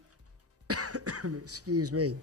excuse me.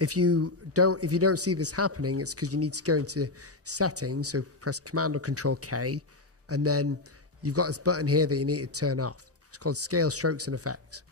If you don't see this happening, it's because you need to go into settings. So press Command or Control K, and then you've got this button here that you need to turn off. It's called Scale Strokes and Effects.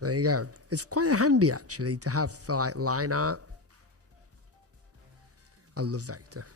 There you go. It's quite handy actually to have for like line art. I love Vector.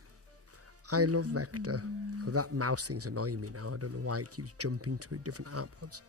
I love Vector. Oh, that mouse thing's annoying me now. I don't know why it keeps jumping to different artboards.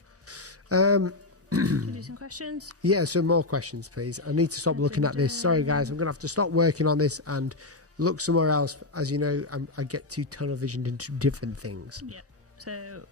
Can you do some questions? Yeah, so more questions, please. I need to stop looking at this. Sorry, guys. I'm going to have to stop working on this and look somewhere else. As you know, I get too tunnel visioned into different things. Yeah. So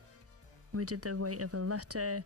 we did the weight of a letter.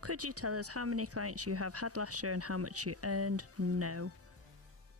Could you tell us how many clients you have had last year and how much you earned? No.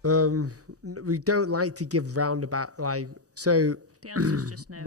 We don't like to give roundabout, so the answer is just no.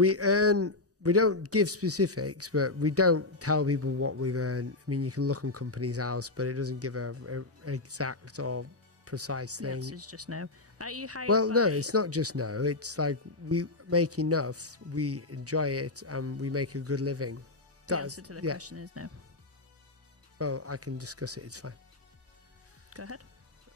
We don't give specifics, but we don't tell people what we've earned. I mean, you can look on Companies House, but it doesn't give an exact or precise thing. The answer is just no. Are you hired Well, no, it's not just no. It's like we make enough, we enjoy it, and we make a good living. The answer to the question is no. Well, I can discuss it. It's fine. Go ahead.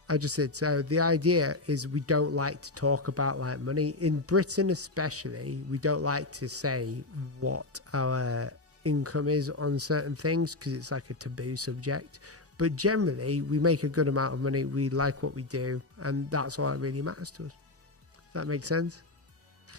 I just said, so the idea is we don't like to talk about like money. In Britain especially, we don't like to say what our income is on certain things because it's like a taboo subject. But generally, we make a good amount of money. We like what we do, and that's all that really matters to us. Does that make sense?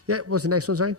Yeah, what's the next one, sorry?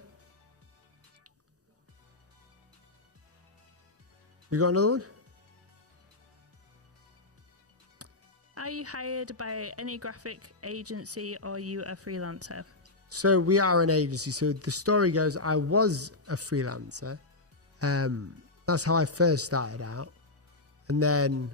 We got another one? Are you hired by any graphic agency or are you a freelancer? So we are an agency. So the story goes, I was a freelancer. That's how I first started out. And then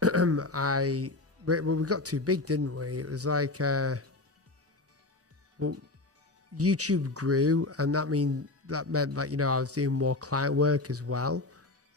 we got too big, didn't we? It was like, YouTube grew, and that meant like, I was doing more client work as well,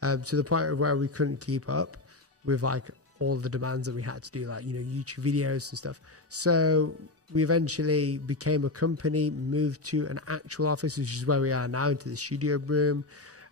to the point of where we couldn't keep up with like all the demands that we had to do, like, YouTube videos and stuff. So we eventually became a company, moved to an actual office, which is where we are now, into the studio room,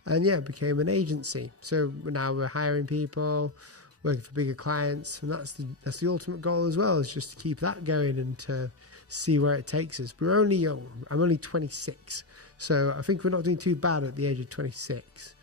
and became an agency. So now we're hiring people, working for bigger clients, and that's the ultimate goal as well, is just to keep that going and to see where it takes us. We're only young. I'm only 26, so I think we're not doing too bad at the age of 26.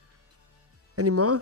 Any more?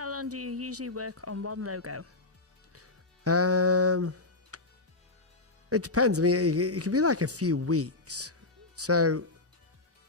How long do you usually work on one logo? It depends. I mean, it could be like a few weeks. So,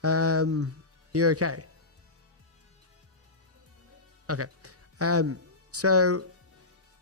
you okay? Okay. So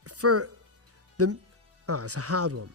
for it's a hard one.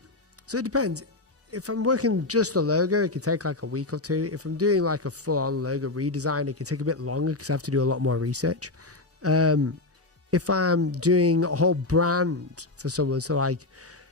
So it depends. If I'm working just a logo, it could take like a week or two. If I'm doing like a full-on logo redesign, it can take a bit longer because I have to do a lot more research. If I'm doing a whole brand for someone, so like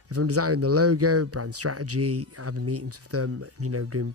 if I'm designing the logo, brand strategy, having meetings with them, doing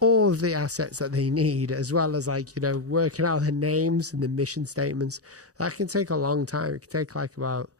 all of the assets that they need, as well as like, working out the names and the mission statements, that can take a long time. It can take like about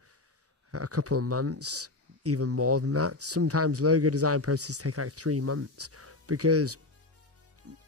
a couple of months, even more than that. Sometimes logo design processes take like 3 months because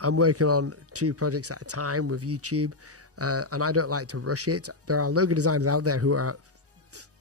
I'm working on 2 projects at a time with YouTube, and I don't like to rush it. There are logo designers out there who are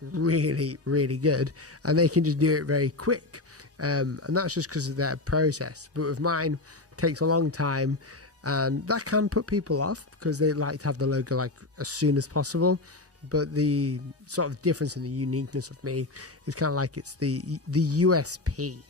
really, really good, and they can just do it very quick. And that's just because of their process. But with mine, it takes a long time, and that can put people off because they like to have the logo like as soon as possible. But the sort of difference in the uniqueness of me is kind of like it's the USP,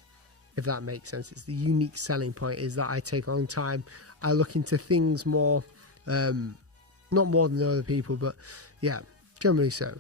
if that makes sense. It's the unique selling point, is that I take a long time. I look into things more, not more than other people, but yeah, generally so.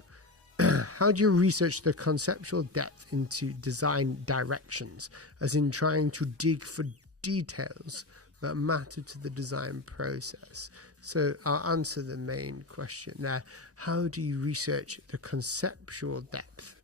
How do you research the conceptual depth into design directions, as in trying to dig for details that matter to the design process? So I'll answer the main question there. How do you research the conceptual depth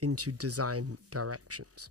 into design directions?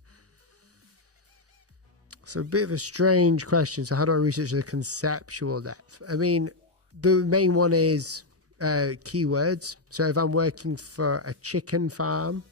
So a bit of a strange question. So how do I research the conceptual depth? I mean, the main one is keywords. So if I'm working for a chicken farm,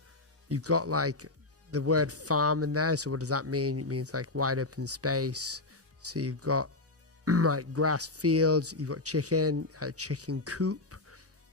you've got like the word farm in there. So what does that mean? It means like wide open space. So you've got like grass fields, you've got chicken, chicken coop,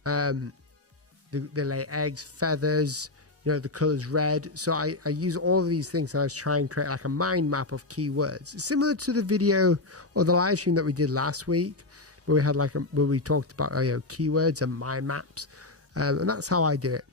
they lay eggs, feathers, the color's red. So I use all of these things, and I was trying to create like a mind map of keywords, similar to the video or the live stream that we did last week, where we had where we talked about keywords and mind maps, and that's how I do it.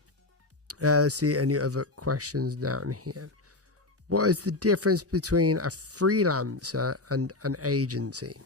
Let's see any other questions down here. What is the difference between a freelancer and an agency?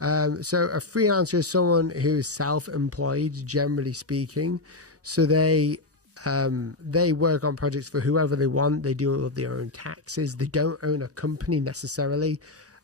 So a freelancer is someone who is self-employed, generally speaking. So they work on projects for whoever they want. They do all of their own taxes. They don't own a company necessarily.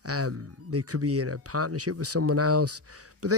They could be in a partnership with someone else, but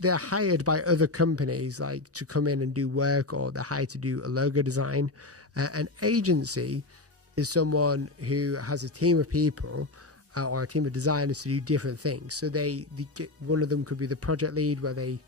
they're hired by other companies like to come in and do work, or they're hired to do a logo design. An agency is someone who has a team of people or a team of designers to do different things. So they get, one of them could be the project lead, where they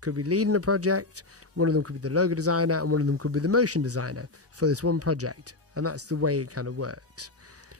could be leading a project. One of them could be the logo designer, and one of them could be the motion designer for this one project. And that's the way it kind of works.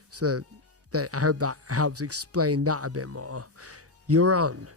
So I hope that helps explain that a bit more. You're on.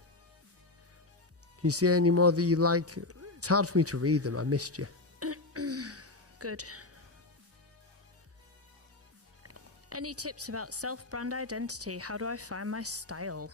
Can you see any more that you like? It's hard for me to read them. I missed you. Good. Any tips about self-brand identity? How do I find my style?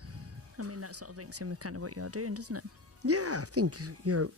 I mean, that sort of links in with kind of what you're doing, doesn't it? Yeah, I think, you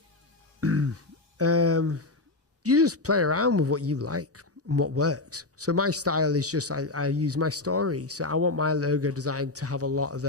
just play around with what you like and what works. So my style is just, I use my story. So I want my logo design to have a lot of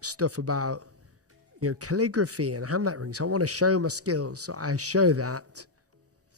stuff about, calligraphy and hand lettering. So I want to show my skills. So I show that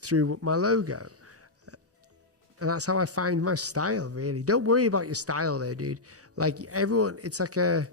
through my logo. And that's how I find my style, really. Don't worry about your style there, dude. Like everyone, it's like a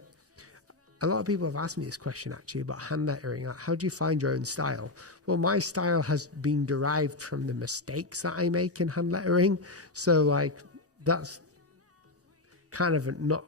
lot of people have asked me this question actually about hand lettering. Like, how do you find your own style? Well, my style has been derived from the mistakes that I make in hand lettering. So like, that's kind of not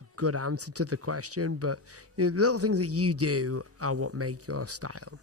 a good answer to the question, but the little things that you do are what make your style.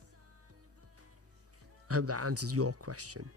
I hope that answers your question.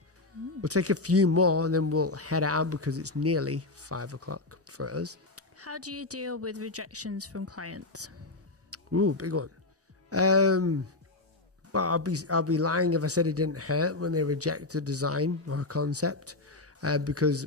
We'll take a few more and then we'll head out because it's nearly 5 o'clock for us. How do you deal with rejections from clients? Ooh, big one. Well, I'll be lying if I said it didn't hurt when they reject a design or a concept, because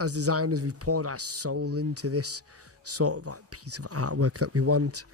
as designers we've poured our soul into this sort of like piece of artwork that we want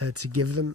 to give them.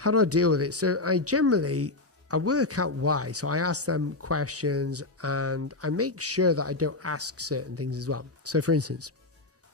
how do I deal with it? So I work out why. So I ask them questions and I make sure that I don't ask certain things as well. So for instance,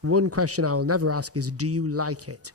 one question I will never ask is, do you like it?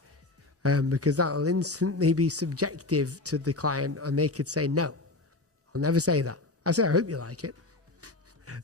Because that will instantly be subjective to the client and they could say no. I'll never say that. I say, I hope you like it.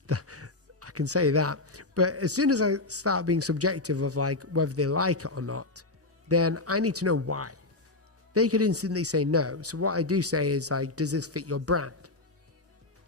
I can say that. But as soon as I start being subjective of like whether they like it or not, then I need to know why. They could instantly say no. So what I do say is like, does this fit your brand?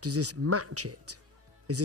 Does this match it? Does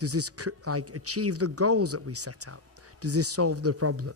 this like achieve the goals that we set out? Does this solve the problem?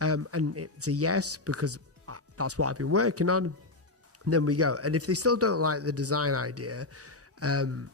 And it's a yes, because that's what I've been working on. And then we go. And if they still don't like the design idea, I'll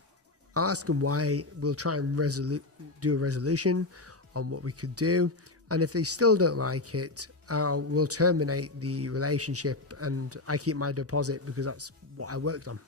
ask them why. We'll try and do a resolution on what we could do. And if they still don't like it, we'll terminate the relationship and I keep my deposit because that's what I worked on.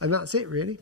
And that's it, really.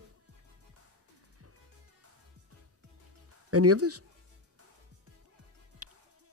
Any others?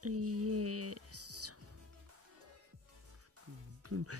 Yes.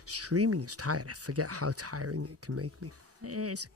Streaming is tired. I forget how tiring it can make me. It is.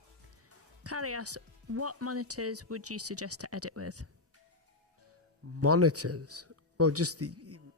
Carly asks, what monitors would you suggest to edit with? Monitors? Well, just the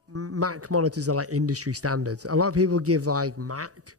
Mac monitors are like industry standards. A lot of people give like Mac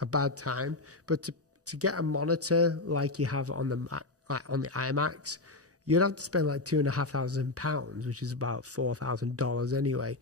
a bad time, but to get a monitor like you have on the Mac, like on the iMacs, you'd have to spend like £2,500, which is about $4,000 anyway,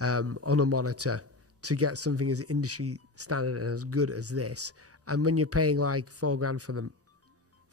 on a monitor to get something as industry standard and as good as this. And when you're paying like $4,000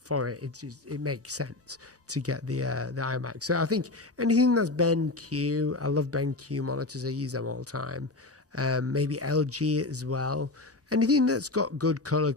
for it, it makes sense to get the iMac. So I think anything that's BenQ, I love BenQ monitors. I use them all the time. Maybe LG as well. Anything that's got good color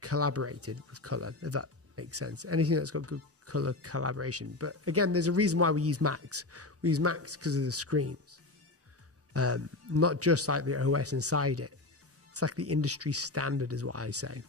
collaborated with color, if that makes sense. Anything that's got good color collaboration. But again, there's a reason why we use Macs. We use Macs because of the screens, not just like the OS inside it. It's like the industry standard is what I say.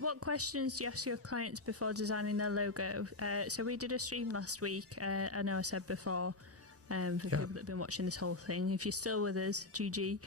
What questions do you ask your clients before designing their logo? So we did a stream last week. I know I said before, for people that have been watching this whole thing, if you're still with us, GG.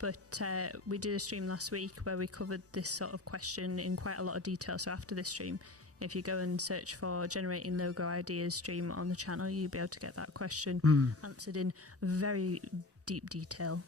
But we did a stream last week where we covered this sort of question in quite a lot of detail. So after this stream, if you go and search for generating logo ideas stream on the channel, you'll be able to get that question answered in very deep detail.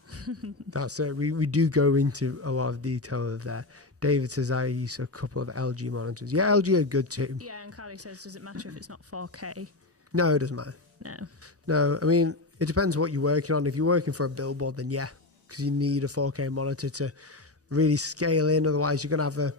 That's it. We do go into a lot of detail there. David says I use a couple of LG monitors. Yeah, LG are good too. Yeah, and Carly says, does it matter if it's not 4K? No, it doesn't matter. No, I mean, it depends what you're working on. If you're working for a billboard, then yeah, because you need a 4K monitor to really scale in. Otherwise, you're going to have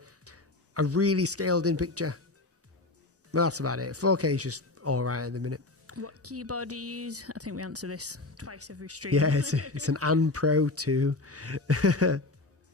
a really scaled in picture. Well, that's about it. 4K is just all right at the minute. What keyboard do you use? I think we answer this twice every stream. Yeah, it's an An Pro 2.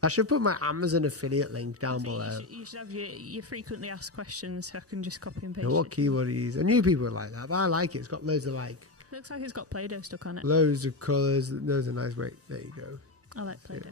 I should put my Amazon affiliate link down below. You should have your frequently asked questions so I can just copy and paste. Yeah, what keyboard do you use? I knew people would like that, but I like it. It's got loads of Looks like it's got Play-Doh stuck on it. Loads of colours. Those are nice. Wait, there you go. I like Play-Doh.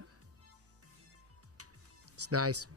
It's nice.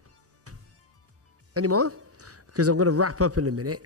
Any more? Because I'm going to wrap up in a minute.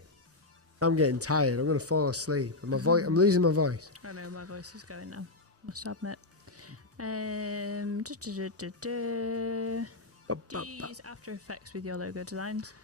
I'm getting tired. I'm going to fall asleep. And I'm losing my voice. I know, my voice is going now. Must admit. Do you use After Effects with your logo designs?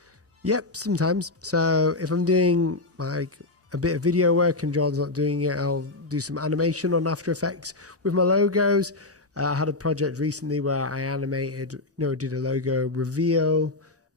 Yep, sometimes. So if I'm doing like a bit of video work and John's not doing it, I'll do some animation on After Effects with my logos. I had a project recently where I animated, did a logo reveal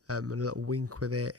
and a little wink with it.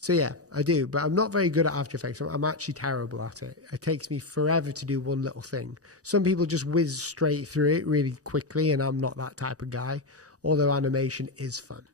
So yeah, I do, but I'm not very good at After Effects. I'm actually terrible at it. It takes me forever to do one little thing. Some people just whiz straight through it really quickly, and I'm not that type of guy, although animation is fun.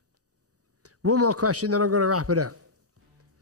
One more question, then I'm going to wrap it up.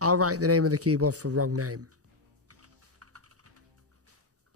I'll write the name of the keyboard for wrong name.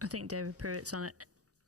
I think David Pruitt's on it.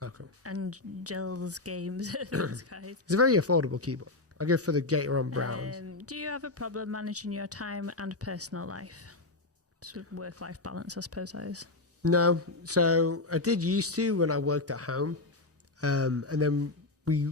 Okay. And Jill's Games. Those guys. It's a very affordable keyboard. I go for the Gateron Browns. Do you have a problem managing your time and personal life? Sort of work-life balance, I suppose that is. No. So I did used to when I worked at home. And then we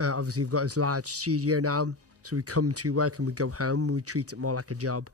obviously we've got this large studio now. So we come to work and we go home and we treat it more like a job.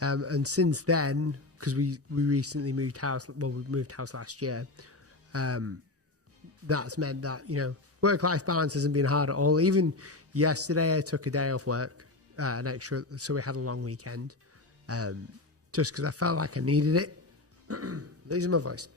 And since then, because we recently moved house, we moved house last year. that's meant that, work-life balance hasn't been hard at all. Even yesterday, I took a day off work, an extra, so we had a long weekend, just because I felt like I needed it. Losing my voice.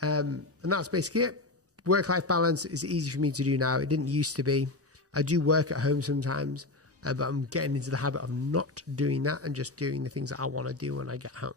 And that's basically it. Work-life balance is easy for me to do now. It didn't used to be. I do work at home sometimes, but I'm getting into the habit of not doing that and just doing the things that I want to do when I get home.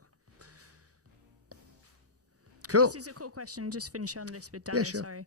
Cool. This is a cool question. Just finish on this with Dan. Yeah, sure. Sorry.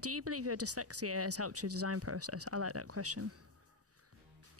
Do you believe your dyslexia has helped your design process? I like that question.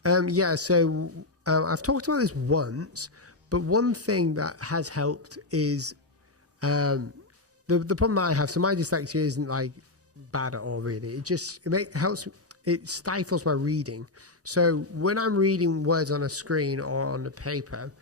So I've talked about this once, but one thing that has helped is the problem I have. So my dyslexia isn't like bad at all, really. It helps. It stifles my reading. So when I'm reading words on a screen or on a paper,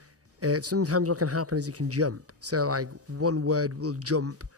sometimes what can happen is it can jump. So like one word will jump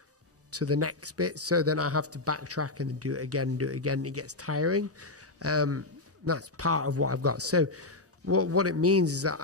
to the next bit. So then I have to backtrack and do it again. It gets tiring. That's part of what I've got. So what it means is that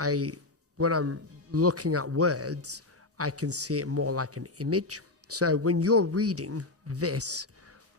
when I'm looking at words, I can see it more like an image. So when you're reading this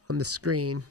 on the screen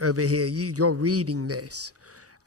over here, you're reading this.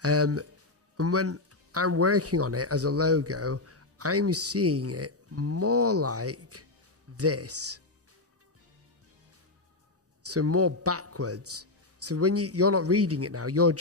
And when I'm working on it as a logo, I'm seeing it more like this. So more backwards. So when you're not reading it now, you're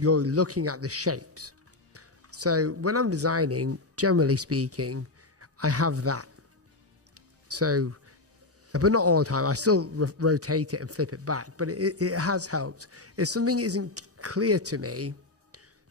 looking at the shapes. So when I'm designing, generally speaking, I have that. So, but not all the time. I still rotate it and flip it back, but it has helped. If something isn't clear to me,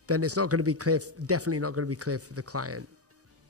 then it's not going to be clear, definitely not going to be clear for the client.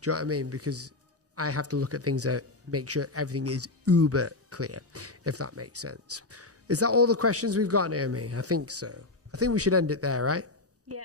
Do you know what I mean? Because I have to look at things that make sure everything is uber clear, if that makes sense. Is that all the questions we've got, Naomi? I think so. I think we should end it there, right? Yeah.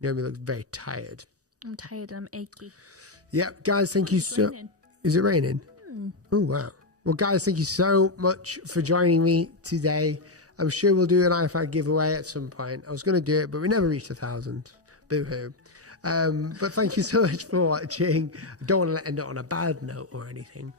Naomi looks very tired. I'm tired. I'm achy. Yeah, guys, thank you so... Raining. Is it raining? Oh, wow. Well, guys, thank you so much for joining me today. I'm sure we'll do an iPad giveaway at some point. I was going to do it, but we never reached 1,000. Boo-hoo. But thank you so much for watching. I don't want to end it on a bad note or anything.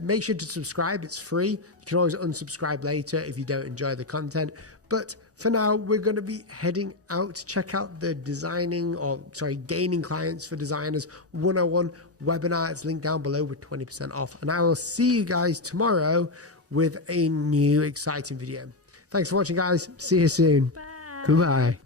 Make sure to subscribe. It's free. You can always unsubscribe later if you don't enjoy the content. But for now, we're going to be heading out to check out the Gaining Clients for Designers 101 webinar. It's linked down below with 20% off. And I will see you guys tomorrow with a new exciting video. Thanks for watching, guys. See you soon. Bye. Goodbye.